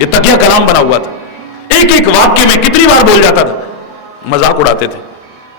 ये तकिया कलाम बना हुआ था। एक एक वाक्य में कितनी बार बोल जाता था। मजाक उड़ाते थे।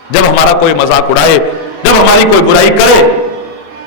जब हमारा कोई मजाक उड़ाए जब हमारी कोई बुराई करे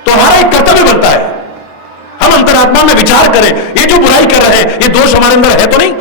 तो हमारा एक कर्तव्य बनता है, हम अंतरात्मा में विचार करें, ये जो बुराई कर रहे हैं ये दोष हमारे अंदर है तो नहीं?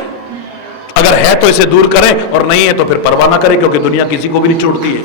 अगर है तो इसे दूर करें, और नहीं है तो फिर परवाह ना करें, क्योंकि दुनिया किसी को भी नहीं छोड़ती है।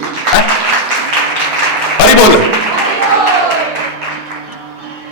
हरि बोल।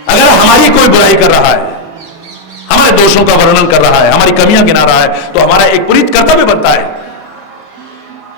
अगर हमारी कोई बुराई कर रहा है, हमारे दोषों का वर्णन कर रहा है, हमारी कमियां गिना रहा है, तो हमारा एक पुनीत कर्तव्य बनता है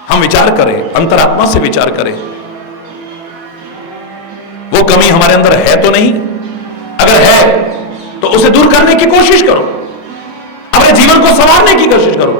हम विचार करें, अंतरात्मा से विचार करें, वो कमी हमारे अंदर है तो नहीं? अगर है तो उसे दूर करने की कोशिश करो, अपने जीवन को संवारने की कोशिश करो,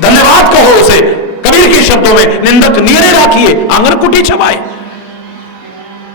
धन्यवाद कहो उसे। कबीर के शब्दों में, निंदक नीरे राखिए आंगन कुटी छवाए।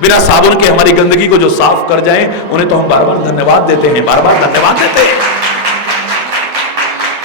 बिना साबुन के हमारी गंदगी को जो साफ कर जाए उन्हें तो हम बार बार धन्यवाद देते हैं, बार बार धन्यवाद देते हैं।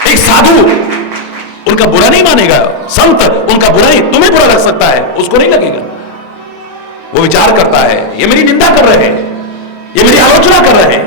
एक साधु उनका बुरा नहीं मानेगा, संत उनका बुरा ही तुम्हें बुरा लग सकता है, उसको नहीं लगेगा। वो विचार करता है ये मेरी निंदा कर रहे हैं, ये मेरी आलोचना कर रहे हैं,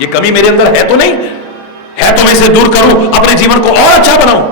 ये कमी मेरे अंदर है तो नहीं? है तो मैं इसे दूर करूं, अपने जीवन को और अच्छा बनाऊं।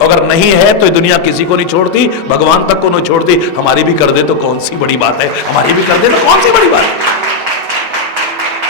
अगर नहीं है तो दुनिया किसी को नहीं छोड़ती, भगवान तक को नहीं छोड़ती। हमारी भी कर दे तो कौन सी बड़ी बात है, हमारी भी कर दे तो कौन सी बड़ी बात है।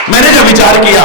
मैंने जब विचार किया,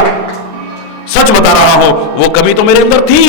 सच बता रहा हूं, वो कमी तो मेरे अंदर थी,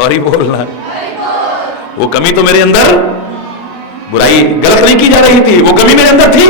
और ही बोलना, वो कमी तो मेरे अंदर, बुराई गलत नहीं की जा रही थी, वो कमी मेरे अंदर थी,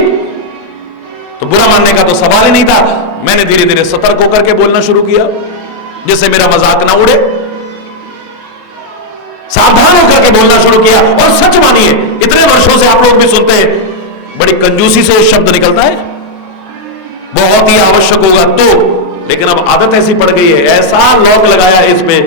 तो बुरा मानने का तो सवाल ही नहीं था। मैंने धीरे धीरे सतर्क होकर के बोलना शुरू किया, जिससे मेरा मजाक ना उड़े, सावधान होकर के बोलना शुरू किया। और सच मानिए, इतने वर्षों से आप लोग भी सुनते हैं, बड़ी कंजूसी से शब्द निकलता है, बहुत ही आवश्यक होगा तो, लेकिन अब आदत ऐसी पड़ गई है, ऐसा लॉक लगाया है इसमें।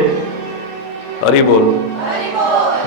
हरि बोल,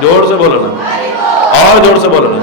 जोर से बोलो ना, और जोर से बोलो ना।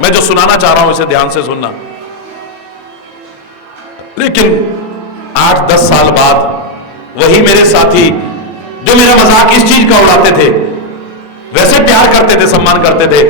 मैं जो सुनाना चाह रहा हूं इसे ध्यान से सुनना। लेकिन 8-10 साल बाद वही मेरे साथी जो मेरा मजाक इस चीज का उड़ाते थे, वैसे प्यार करते थे, सम्मान करते थे,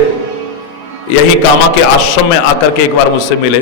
यही कामा के आश्रम में आकर के एक बार मुझसे मिले,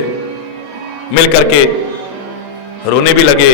मिल करके रोने भी लगे,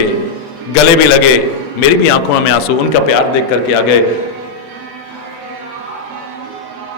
गले भी लगे, मेरी भी आंखों में आंसू, उनका प्यार देख करके आ गए।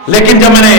लेकिन जब मैंने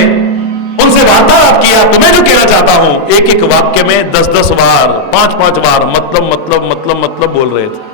उनसे वार्तालाप किया तो मैं जो कहना चाहता हूं, एक एक वाक्य में 10-10 बार, 5-5 बार मतलब मतलब मतलब मतलब बोल रहे थे।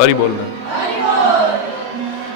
हरि बोलना।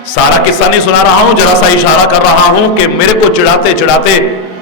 सारा किस्सा नहीं सुना रहा हूं, जरा सा इशारा कर रहा हूं कि मेरे को चिढ़ाते चिढ़ाते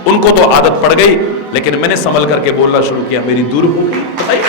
उनको तो आदत पड़ गई, लेकिन मैंने संभल करके बोलना शुरू किया, मेरी दूर हो गई, बताइए,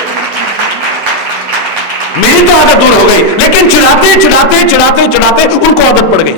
मेरी तो आदत दूर हो गई, लेकिन चिढ़ाते चिढ़ाते चिढ़ाते चिढ़ाते उनको आदत पड़ गई।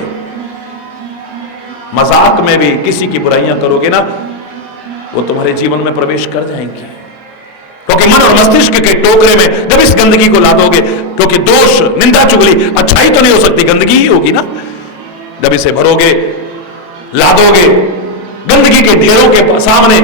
मजाक में भी किसी की बुराइयां करोगे ना, वो तुम्हारे जीवन में प्रवेश कर जाएंगी, क्योंकि मन और मस्तिष्क के टोकरे में जब इस गंदगी को ला दोगे, क्योंकि दोष, निंदा, चुगली अच्छाई तो नहीं हो सकती, गंदगी ही होगी ना। जब इसे भरोगे, ला दोगे गंदगी के ढेरों के सामने,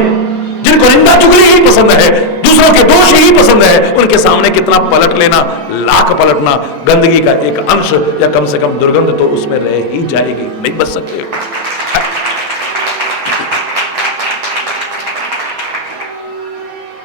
जिनको निंदा चुगली ही पसंद है, दूसरों के दोष ही पसंद है, उनके सामने कितना पलट लेना, लाख पलटना, गंदगी का एक अंश या कम से कम दुर्गंध तो उसमें रह ही जाएगी, नहीं बच सकते हो।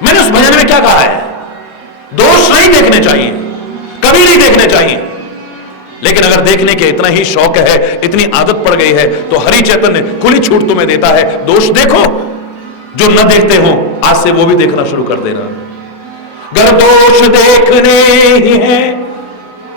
मैंने उस भजन में क्या कहा है, दोष नहीं देखने चाहिए, कभी नहीं देखने चाहिए, लेकिन अगर देखने के इतना ही शौक है, इतनी आदत पड़ गई है, तो हरि चैतन्य खुली छूट तुम्हें देता है, दोष देखो, जो न देखते हो आज से वो भी देखना शुरू कर देना। अगर दोष देखने ही है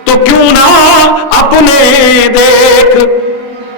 तो क्यों ना अपने देख,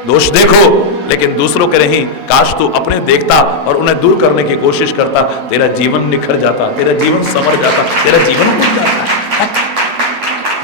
दोष देखो लेकिन दूसरों के नहीं, काश तू अपने देखता और उन्हें दूर करने की कोशिश करता, तेरा जीवन निखर जाता, तेरा जीवन संवर जाता, तेरा जीवन उठ जाता।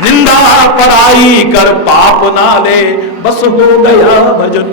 निंदा पराई कर पाप ना ले, बस हो गया भजन।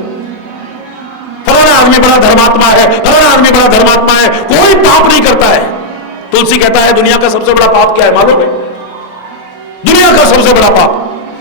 फलाना आदमी बड़ा धर्मात्मा है, फलाना आदमी बड़ा धर्मात्मा है, कोई पाप नहीं करता है। तुलसी कहता है दुनिया का सबसे बड़ा पाप क्या है मालूम है? दुनिया का सबसे बड़ा पाप,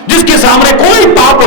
जिसके सामने कोई पाप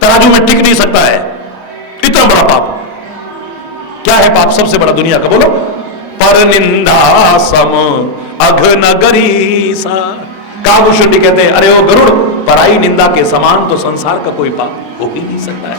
तराजू में टिक नहीं सकता है, इतना बड़ा पाप। क्या है पाप सबसे बड़ा दुनिया का, बोलो? पर निंदा सम अघनगरी सा। काभूषुंडी कहते हैं, अरे ओ गरुड़, पराई निंदा के समान तो संसार का कोई पाप हो ही नहीं सकता है।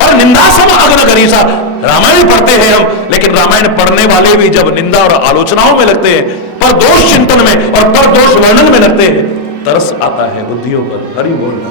पर निंदा सम अघनगरी सा। रामायण पढ़ते हैं हम, लेकिन रामायण पढ़ने वाले भी जब निंदा और आलोचनाओं में लगते हैं, पर दोष चिंतन में और पर दोष वर्णन में लगते हैं, तरस आता है बुद्धियों पर। हरि बोलना।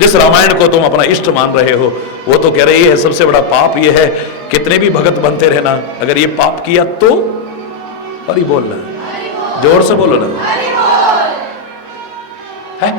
जिस रामायण को तुम अपना इष्ट मान रहे हो, वो तो कह रही है सबसे बड़ा पाप ये है, कितने भी भगत बनते रहना, अगर ये पाप किया तो। हरि बोलना, जोर से बोलो ना। है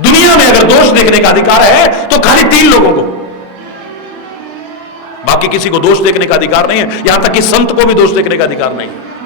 दुनिया में अगर दोष देखने का अधिकार है तो खाली 3 लोगों को, बाकी किसी को दोष देखने का अधिकार नहीं है। यहां तक कि संत को भी दोष देखने का अधिकार नहीं है।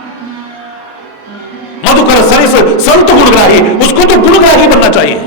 मधुकर सरिस संत गुणग्राही, उसको तो गुणग्राही बनना चाहिए।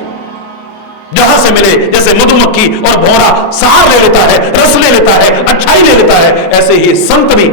जहां से मिले, जैसे मधुमक्खी और भौरा सार ले लेता है, रस ले लेता है, अच्छाई ले लेता है, ऐसे ही संत भी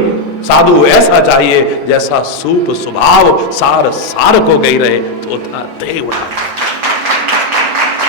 साधु ऐसा चाहिए जैसा सूप स्वभाव सार सार को गई रहे तोता देव।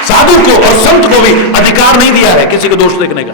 साधु को और संत को भी अधिकार नहीं दिया है किसी को दोष देखने का।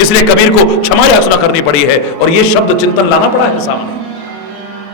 इसलिए कबीर को क्षमा याचना करनी पड़ी है और यह शब्द चिंतन लाना पड़ा है सामने।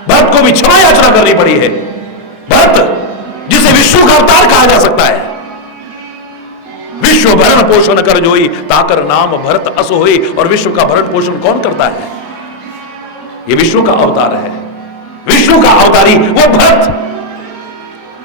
भरत को भी क्षमा याचना करनी पड़ी है। भरत जिसे विश्व का अवतार कहा जा सकता है, विश्व भरण पोषण कर जोई ताकर नाम भरत अस होई। और विश्व का भरण पोषण कौन करता है? यह विश्व का अवतार है, विष्णु का अवतारी वो भरत,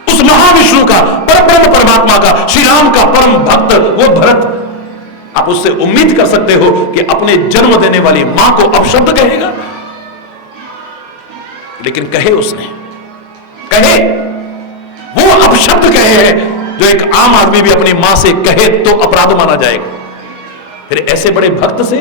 उस महाविष्णु का, परब्रह्म परमात्मा का, श्री राम का परम भक्त वो भरत। आप उससे उम्मीद कर सकते हो कि अपने जन्म देने वाली मां को अपशब्द कहेगा? लेकिन कहे उसने, कहे वो अपशब्द कहे है जो एक आम आदमी भी अपनी मां से कहे तो अपराध माना जाएगा। फिर ऐसे बड़े भक्त से,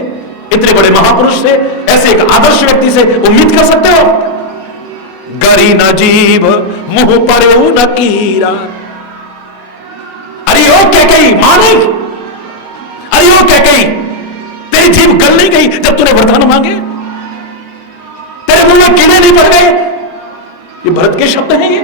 इतने बड़े महापुरुष से, ऐसे एक आदर्श व्यक्ति से उम्मीद कर सकते हो? गरी न जीव मुंह पर न कीरा। अरे ओ क्या कही मां नहीं, अरे ओ क्या कही तेरी जीव गल नहीं गई जब तूने वरदान मांगे, तेरे मुंह में कीड़े नहीं पड़ गए। ये भरत के शब्द हैं। ये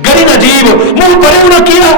गरी न जीव मुंह पर न कीरा।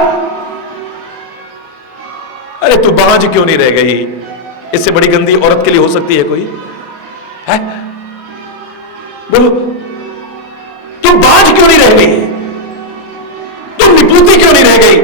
अरे तू बाज क्यों नहीं रह गई? इससे बड़ी गंदी औरत के लिए हो सकती है कोई? है बोलो, तुम बाज क्यों नहीं रह गई? तुम निपुती क्यों नहीं रह गई?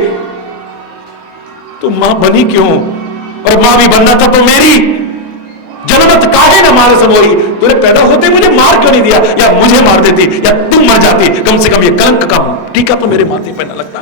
तुम मां बनी क्यों? और मां भी बनना था तो मेरी जनमत काहे न मार समोई। तूने पैदा होते मुझे मार क्यों नहीं दिया? या मुझे मार देती या तुम मर जाती, कम से कम ये कलंक का टीका तो मेरे माथे पे न लगता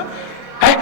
है।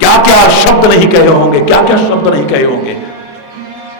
क्या क्या शब्द नहीं कहे होंगे, क्या क्या शब्द नहीं कहे होंगे।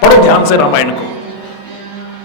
पढ़ो ध्यान से रामायण को।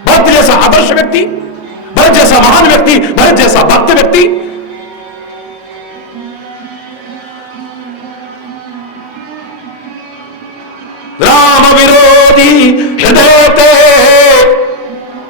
भक्त जैसा आदर्श व्यक्ति, भरत जैसा महान व्यक्ति, भरत जैसा भक्त व्यक्ति, राम विरोधी हृदय ते,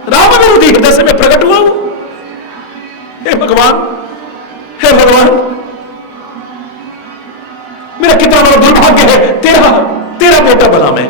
राम विरोधी हृदय से मैं प्रकट हुआ हूं। हे भगवान, हे भगवान, मेरा कितना बड़ा दुर्भाग्य है, तेरा तेरा बेटा बना मैं,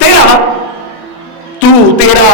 तेरा, तू, तेरा,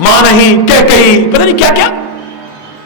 मां नहीं, क्या कही, पता नहीं क्या क्या,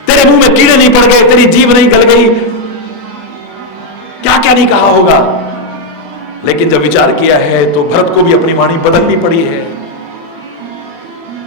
तेरे मुंह में कीड़े नहीं पड़ गए, तेरी जीभ नहीं गल गई, क्या क्या नहीं कहा होगा। लेकिन जब विचार किया है तो भरत को भी अपनी वाणी बदलनी पड़ी है।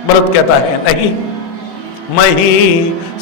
भरत कहता है नहीं, मैं ही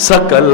सकल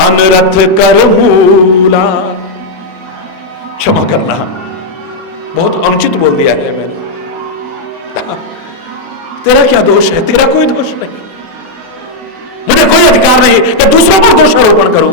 अनरथ कर मूला। क्षमा करना, बहुत अनुचित बोल दिया है मैंने। तेरा क्या दोष है? तेरा कोई दोष नहीं, मुझे कोई अधिकार नहीं कि दूसरों पर दोषारोपण करूं।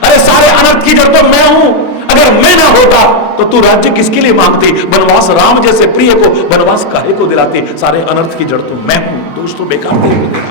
अरे सारे अनर्थ की जड़ तो मैं हूं। अगर मैं ना होता तो तू राज्य किसके लिए मांगती? वनवास राम जैसे प्रिय को वनवास काहे को दिलाती? सारे अनर्थ की जड़ तो मैं हूं। दोष तो बेकार तेरे को देना,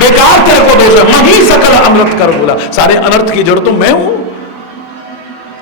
बेकार तेरे को दोष है। मैं ही सकल अनर्थ कर बोला, सारे अनर्थ की जड़ तो मैं हूं।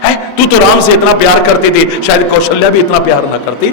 है तू तो राम से इतना प्यार करती थी, शायद कौशल्या भी इतना प्यार ना करती,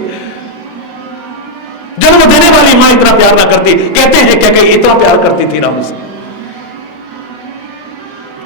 जन्म देने वाली मां इतना प्यार ना करती। कहते हैं क्या कहीं इतना प्यार करती थी राम से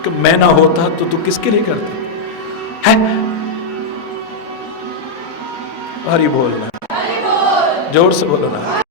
कि मैं ना होता तो तू किसके लिए करती है? हरि बोलना, जोर से बोलो ना।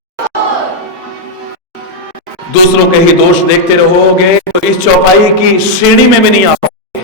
दूसरों के ही दोष देखते रहोगे तो इस चौपाई की श्रेणी में भी नहीं आ पाओगे।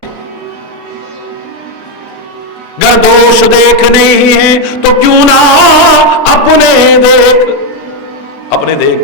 अगर दोष देखने ही है तो क्यों ना अपने देख, अपने देख।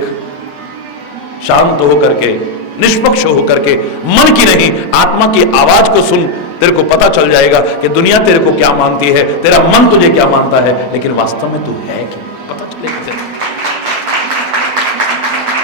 शांत होकर के, निष्पक्ष होकर के, मन की नहीं आत्मा की आवाज को सुन। तेरे को पता चल जाएगा कि दुनिया तेरे को क्या मानती है, तेरा मन तुझे क्या मानता है, लेकिन वास्तव में तू है क्या, पता चलेगा तेरे।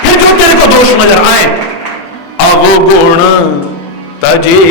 फिर जो तेरे को दोष नजर आए, अब वो गुण तजे,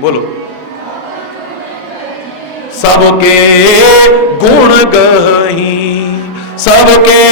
बोलो, सबके गुण गही, सबके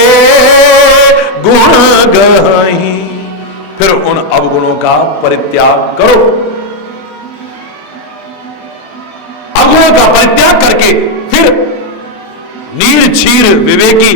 गुण गही, फिर उन अवगुणों का परित्याग करो। अवगुणों का परित्याग करके फिर नीर क्षीर विवेकी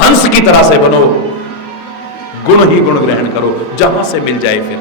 हंस की तरह से बनो, गुण ही गुण ग्रहण करो, जहां से मिल जाए। फिर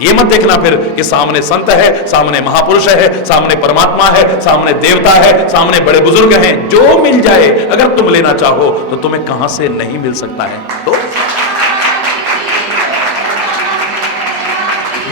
ये मत देखना फिर कि सामने संत है, सामने महापुरुष है, सामने परमात्मा है, सामने देवता है, सामने बड़े बुजुर्ग हैं, जो मिल जाए। अगर तुम लेना चाहो तो तुम्हें कहां से नहीं मिल सकता है। तो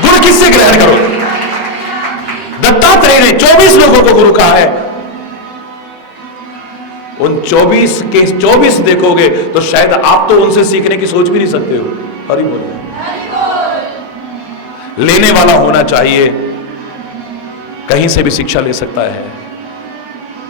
गुण किससे ग्रहण करो? दत्तात्रेय ने 24 लोगों को गुरु कहा है। उन 24 के 24 देखोगे तो शायद आप तो उनसे सीखने की सोच भी नहीं सकते हो। हरि बोल। लेने वाला होना चाहिए, कहीं से भी शिक्षा ले सकता है।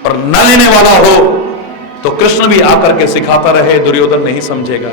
और न लेने वाला हो तो कृष्ण भी आकर के सिखाता रहे, दुर्योधन नहीं समझेगा,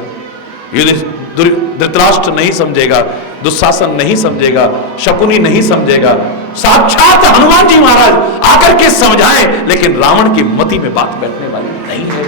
धृतराष्ट्र नहीं समझेगा, दुशासन नहीं समझेगा, शकुनी नहीं समझेगा, साक्षात हनुमान जी महाराज आकर के समझाएं, लेकिन रावण की मति में बात बैठने वाली नहीं है।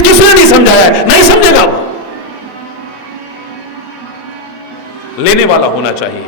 किसने नहीं समझाया है? नहीं समझेगा वो। लेने वाला होना चाहिए।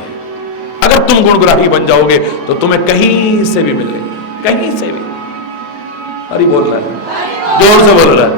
अगर तुम गुणग्राही बन जाओगे तो तुम्हें कहीं से भी मिलेगा, कहीं से भी। हरि बोल रहा है, जोर से बोल रहा है।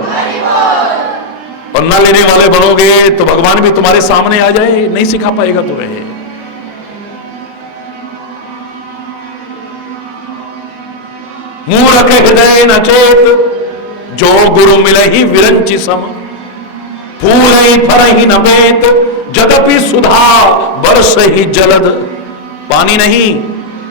और ना लेने वाले बनोगे तो भगवान भी तुम्हारे सामने आ जाए, नहीं सिखा पाएगा तुम्हें। मूर्ख हृदय न चेत, जो गुरु मिले ही विरंचि सम, फूल ही फर ही न बेत, जदपि सुधा बरस ही जलद। पानी नहीं,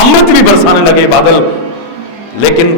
अमृत भी बरसाने लगे बादल, लेकिन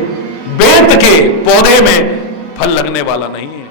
बेत के पौधे में फल लगने वाला नहीं है।